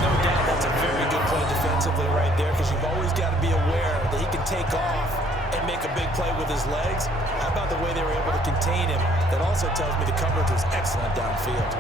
No doubt that's a very good play defensively right there, because you've always got to be aware that take off and make a big play with his legs. How about the way they were able to contain him? That also tells me the coverage was excellent downfield.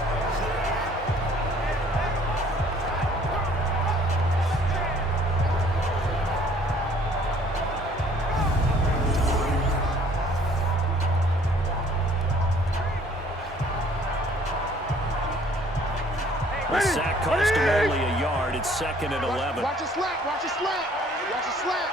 The sack cost him only a yard. It's 2nd and 11. Watch your slap. Watch your slap. Watch your slap.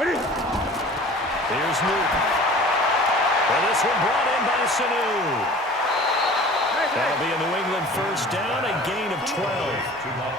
Here's Newton. Well, this one brought in by Sanu. That'll be a New England first down, a gain of 12.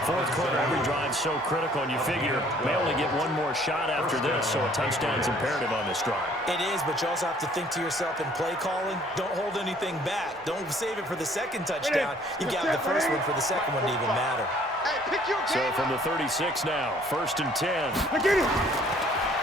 Fourth quarter, every drive so critical, and you figure may only get one more shot after this, so a touchdown's imperative on this drive. It is, but you also have to think to yourself in play calling, don't hold anything back. Don't save it for the second touchdown. You got the first one for the second one to even matter. Hey, pick your So game from the up. 36 now, 1st and 10.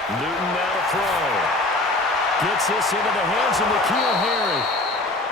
Newton now to throw. Gets this into the hands of N'Keal Harry.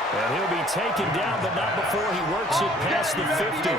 And he'll be taken down, but not before he works it past the 50.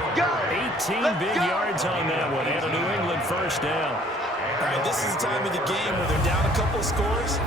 18 big yards on that one, and a New England first down. All right, this is the time of the game where they're down a couple of scores,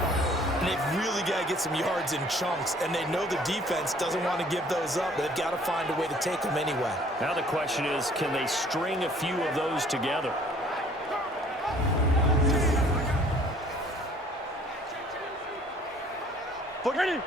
and they've really got to get some yards in chunks, and they know the defense doesn't want to give those up. They've got to find a way to take them anyway. Now the question is, can they string a few of those together?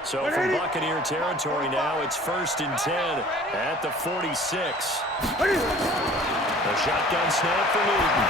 So from Buccaneer territory now, it's 1st and 10 at the 46. The shotgun snap for Newton.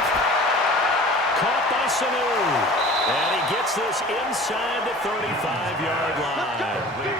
Caught by Sanu. And he gets this inside the 35-yard line.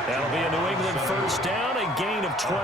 That'll be a New England first down, a gain of 12.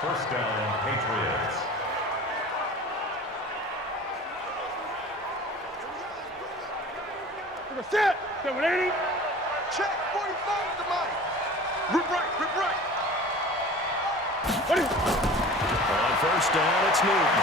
First down, Patriots. Set. 780. Check. 45 to mine. Rip right. Rip right. On first down, it's Newton.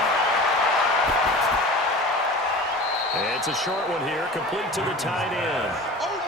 It's a short one here, complete to the tight end.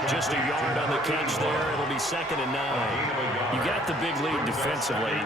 Just a yard on the catch there. It'll be 2nd and 9. You got the big lead defensively.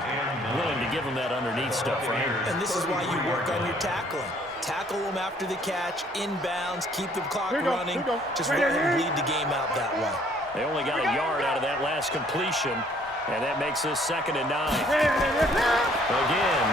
Willing to give them that underneath stuff, right? And this is why you work on your tackling. Tackle them after the catch, inbounds, keep the clock running. Just let them bleed the game out that way. They only got a yard out of that last completion, and that makes this 2nd and 9. Again,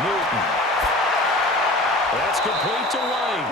Newton. That's complete to White.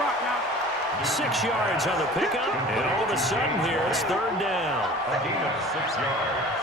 6 yards on the pickup, and all of a sudden here, it's 3rd down. A gain of 6 yards.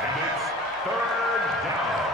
And it's 3rd down.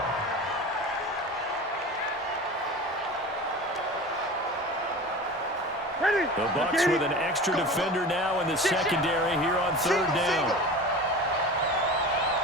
The Bucs with an extra defender now in the secondary here on 3rd down.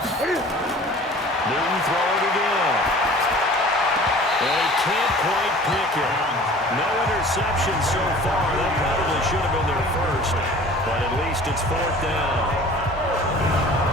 Newton throwing again. And he can't quite pick it. No interception so far. That probably should have been their first. But at least it's 4th down.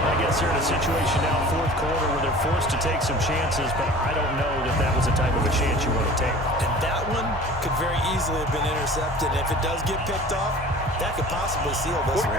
I guess they're in a situation now, 4th quarter, where they're forced to take some chances, but I don't know that that was the type of a chance you want to take. And that one could very easily have been intercepted. If it does get picked off, that could possibly seal this one.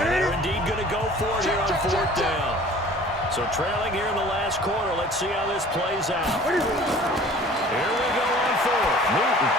And they're indeed going to go for it here on 4th down. So trailing here in the last quarter, let's see how this plays out. Here we go on 4th. Newton.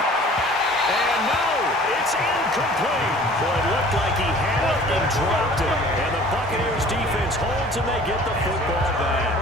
And no, it's incomplete. Boy, it looked like he had it and dropped it. And the Buccaneers defense holds and they get the football back.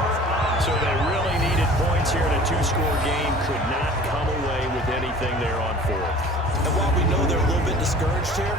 So they really needed points here in a 2-score game. Could not come away with anything there on 4th. And while we know they're a little bit discouraged here,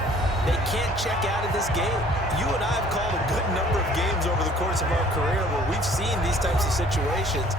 they can't check out of this game. You and I have called a good number of games over the course of our career where we've seen these types of situations.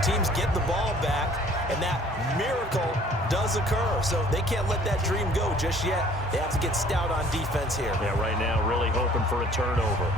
Teams get the ball back, and that miracle does occur. So they can't let that dream go just yet. They have to get stout on defense here. Yeah, right now really hoping for a turnover.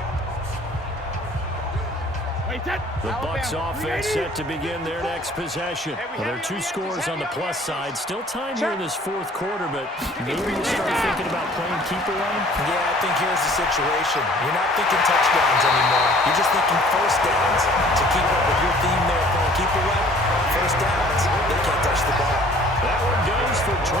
The Bucs offense set to begin their next possession. Well, there are 2 scores on the plus side. Still time here in this 4th quarter, but maybe you start thinking about playing keeper line. Yeah, I think here's the situation. You're not thinking touchdowns anymore. You're just thinking first downs. To keep up with your theme there playing keeper line, first downs, they can't touch the ball. That one goes for 24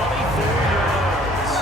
yards.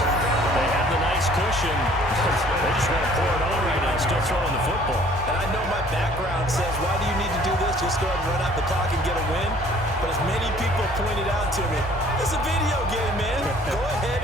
They have the nice cushion. They just want to pour it on right now, still throwing the football. And I know my background says, why do you need to do this? Just go ahead and run out the clock and get a win. But as many people pointed out to me, it's a video game, man. Go ahead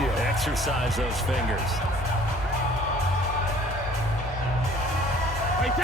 windshield. Exercise those fingers.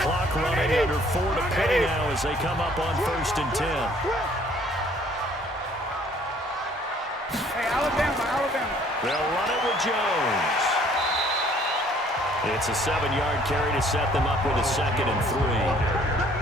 Clock running under 4 to play now as they come up on 1st and 10. Hey, Alabama. They'll run it with Jones. It's a 7-yard carry to set them up with a 2nd and 3.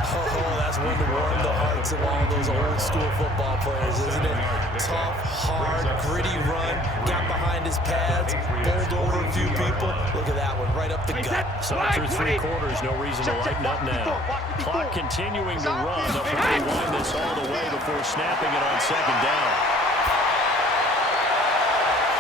Oh, that's one to warm the hearts of all those old school football players, isn't it? Tough, hard, gritty run. Got behind his pads, bowled over a few people. Look at that one, right up the gut. So through 3 quarters, no reason to lighten up now. Clock continuing to run. They'll probably wind this all the way before snapping it on 2nd down.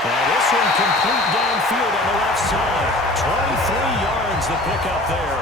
And this one complete downfield on the left side. 23 yards to pick up there.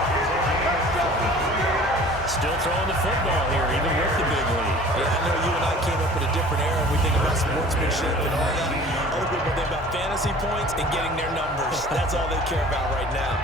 Still throwing the football here, even with the big lead. Yeah, I know you and I came up in a different era. We think about sportsmanship and all that. Other people think about fantasy points and getting their numbers. That's all they care about right now.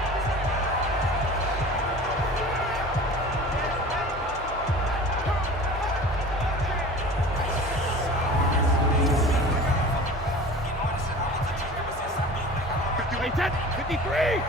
Set, 53. Hey,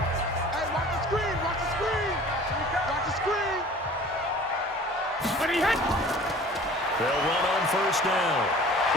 watch the screen. Watch the screen. But he hit. They'll run on 1st down.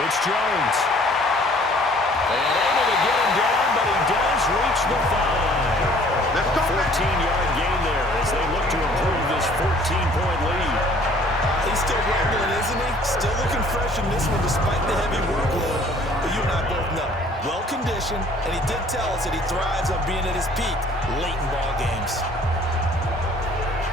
It's Jones. And able to get him down, but he does reach the 5. A 14-yard gain there as they look to improve this 14-point lead. He's still rumbling, isn't he? Still looking fresh in this one despite the heavy workload. But you and I both know, well-conditioned, and he did tell us that he thrives on being at his peak late in ball games.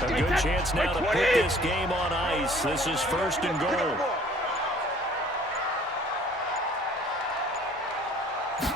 A good chance now to put this game on ice. This is 1st and goal.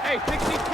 Hey, 66.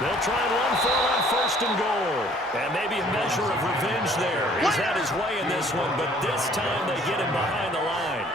They'll try and run for it on 1st and goal. And maybe a measure of revenge there. He's had his way in this one, but this time they get him behind the line.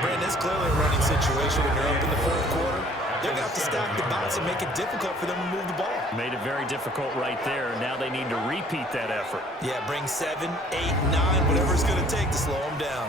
Brandon, it's clearly a running situation when you're up in the 4th quarter. They're going to have to stack the box and make it difficult for them to move the ball. Made it very difficult right there. Now they need to repeat that effort. Yeah, bring 7, 8, 9, whatever it's going to take to slow them down.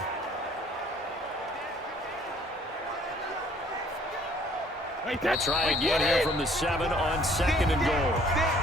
They'll try again here from the 7 on 2nd and goal.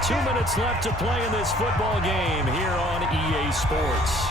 2 minutes left to play in this football game here on EA Sports.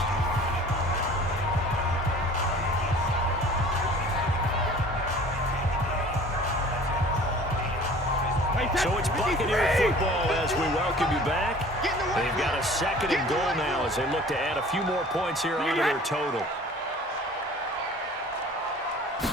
So it's Buccaneer football as we welcome you back. They've got a 2nd and goal now as they look to add a few more points here onto their total.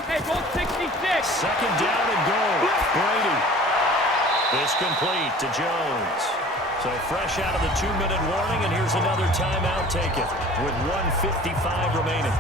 Hey, goal 66. 2nd down and goal. Brady. It's complete to Jones. So fresh out of the 2-minute warning, and here's another timeout taken with 1:55 remaining.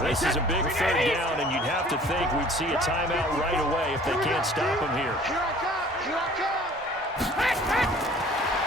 This is a big 3rd down, and you'd have to think we'd see a timeout right away if they can't stop him here. Here I come.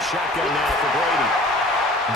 Shotgun now for Brady.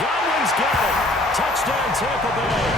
Godwin's got it. Touchdown, Tampa Bay.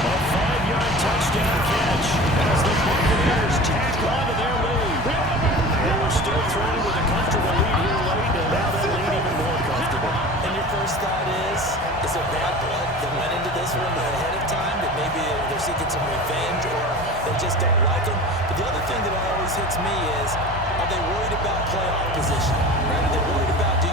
A 5-yard touchdown catch as the Buccaneers tack onto their lead. They were still throwing with a comfortable lead here late, and now that lead even more comfortable. And your first thought is there bad blood that went into this one ahead of time, that maybe they're seeking some revenge or they just don't like them? But the other thing that always hits me is, are they worried about playoff position? Right? Are they worried about, do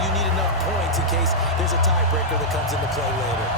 you need enough points in case there's a tiebreaker that comes into play later?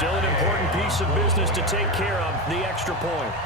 Still an important piece of business to take care of, the extra point.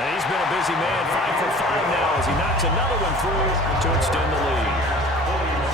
And he's been a busy man, 5 for 5 now as he knocks another one through to extend the lead.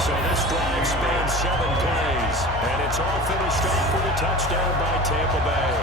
So this drive spans 7 plays, and it's all finished off with a touchdown by Tampa Bay.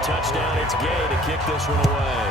the touchdown. It's Gay to kick this one away.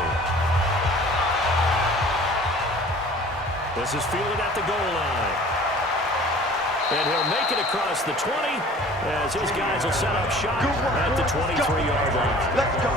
This is fielded at the goal line. And he'll make it across the 20 as his guys will set up shop at the 23-yard line. Let's go.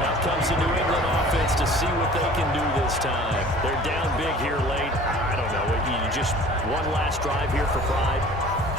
Now comes the New England offense to see what they can do this time. They're down big here late. I don't know. You just one last drive here for pride.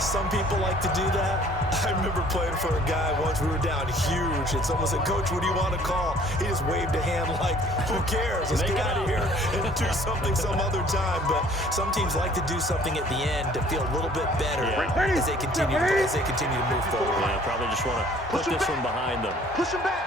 Some people like to do that. I remember playing for a guy once. We were down huge, and someone said, "Coach, what do you want to call?" He just waved a hand like, "Who cares? Let's get out of here and do something some other time." But some teams like to do something at the end to feel a little bit better as they continue to move forward. Yeah, probably just want to put this one behind them. Push him back.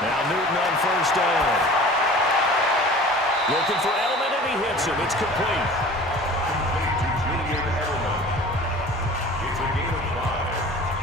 Now Newton on first down. Looking for Edelman, and he hits him. It's complete. It's a gain of 5.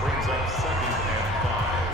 Brings up 2nd and 5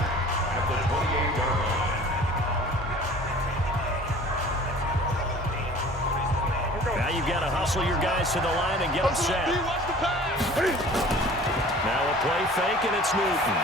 at the 28-yard line. Now you've got to hustle your guys to the line and get them set. Now a play fake, and it's Newton.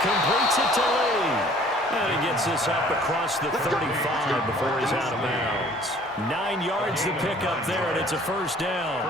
Completes it to Lee. And he gets this up across the 35 before he's out of bounds. 9 yards to pick up there, and it's a first down.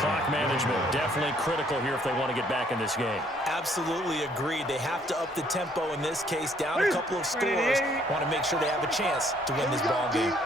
Clock management definitely critical here if they want to get back in this game. Absolutely agreed. They have to up the tempo in this case, down a couple of scores. Want to make sure they have a chance to win this ball game.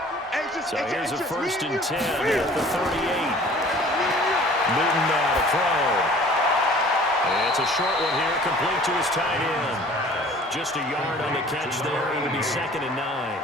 So here's a 1st and 10 at the 38. Newton now to throw. It's a short one here, complete to his tight end. Just a yard on the catch there. It'll be 2nd and 9.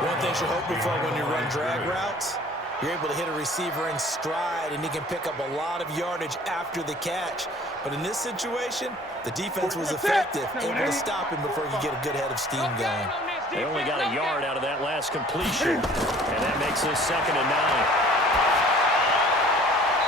One thing you're hoping for when you run drag routes, you're able to hit a receiver in stride, and he can pick up a lot of yardage after the catch. But in this situation, the defense was effective, able to stop him before he could get a good head of steam going. They only got a yard out of that last completion, and that makes this 2nd and 9.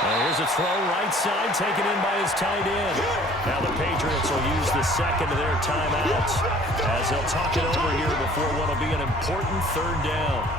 Here's a throw right side, taken in by his tight end. Now the Patriots will use the second of their timeouts as they'll talk it over here before what will be an important 3rd down.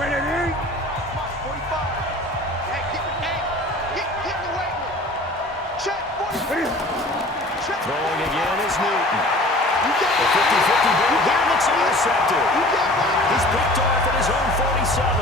Ready? 45. Hey, get in the way. Check. 40. Throwing again is Newton. The 50-50 ball here, it's intercepted. He's picked off at his own 47.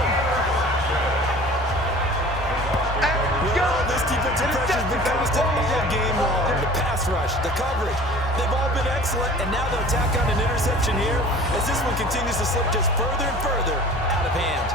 This defensive pressure has been constant all game long. The pass rush, the coverage, they've all been excellent, and now they'll tack on an interception here as this one continues to slip just further and further out of hand.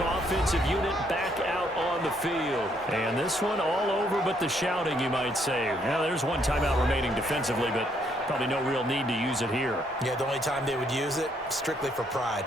Offensive unit back out on the field. And this one all over but the shouting, you might say. Now, there's one timeout remaining defensively, but probably no real need to use it here. Yeah, the only time they would use it, strictly for pride.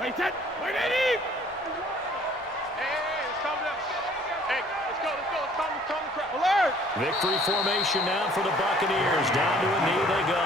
Wait, set. Wait, Eddie! Hey, it's coming up. Hey, let's go. It's coming crap. Alert! Victory formation now for the Buccaneers. Down to a knee they go.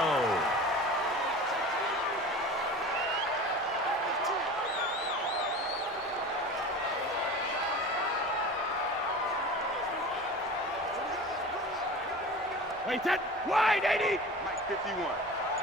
Wait, set. Wide, 80! Mike 51.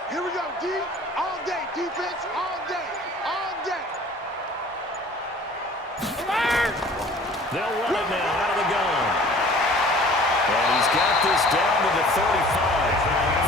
Here we go, D. All day. Defense, all day. All day. Alert! They'll run it now out of the gun. And he's got this down to the 35.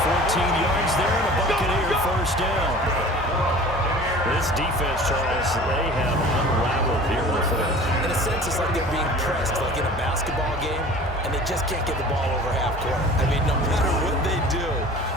14 yards there and a Buccaneer first down. This defense, Charles, they have unraveled here in the fourth. In a sense, it's like they're being pressed, like in a basketball game, and they just can't get the ball over half court. I mean, no matter what they do,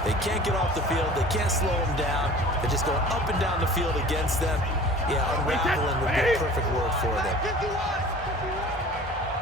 they can't get off the field. They can't slow them down. They're just going up and down the field against them. Yeah, unraveling would be a perfect word for them.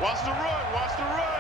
Watch the run. Watch the run.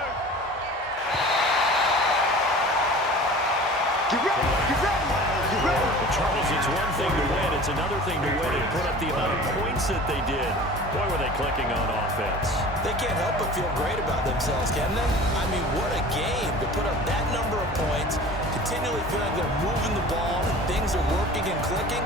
Charles, it's one thing to win. It's another thing to win and put up the amount of points that they did. Boy, were they clicking on offense. They can't help but feel great about themselves, can they? I mean, what a game to put up that number of points, continually feel like they're moving the ball and things are working and clicking.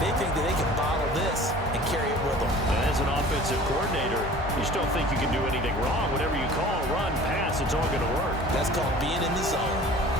They think that they can bottle this and carry it with them. And as an offensive coordinator, you still think you can do anything wrong. Whatever you call, run, pass, it's all going to work. That's called being in the zone.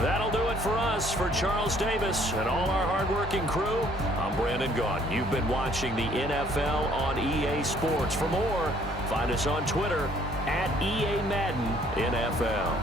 That'll do it for us. For Charles Davis and all our hardworking crew, I'm Brandon Gaudin. You've been watching the NFL on EA Sports. For more, find us on Twitter at EA Madden NFL.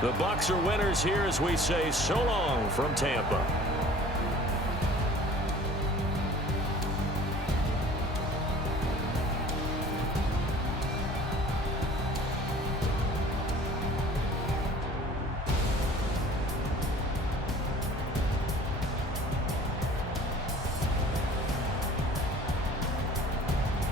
The Bucs are winners here as we say so long from Tampa.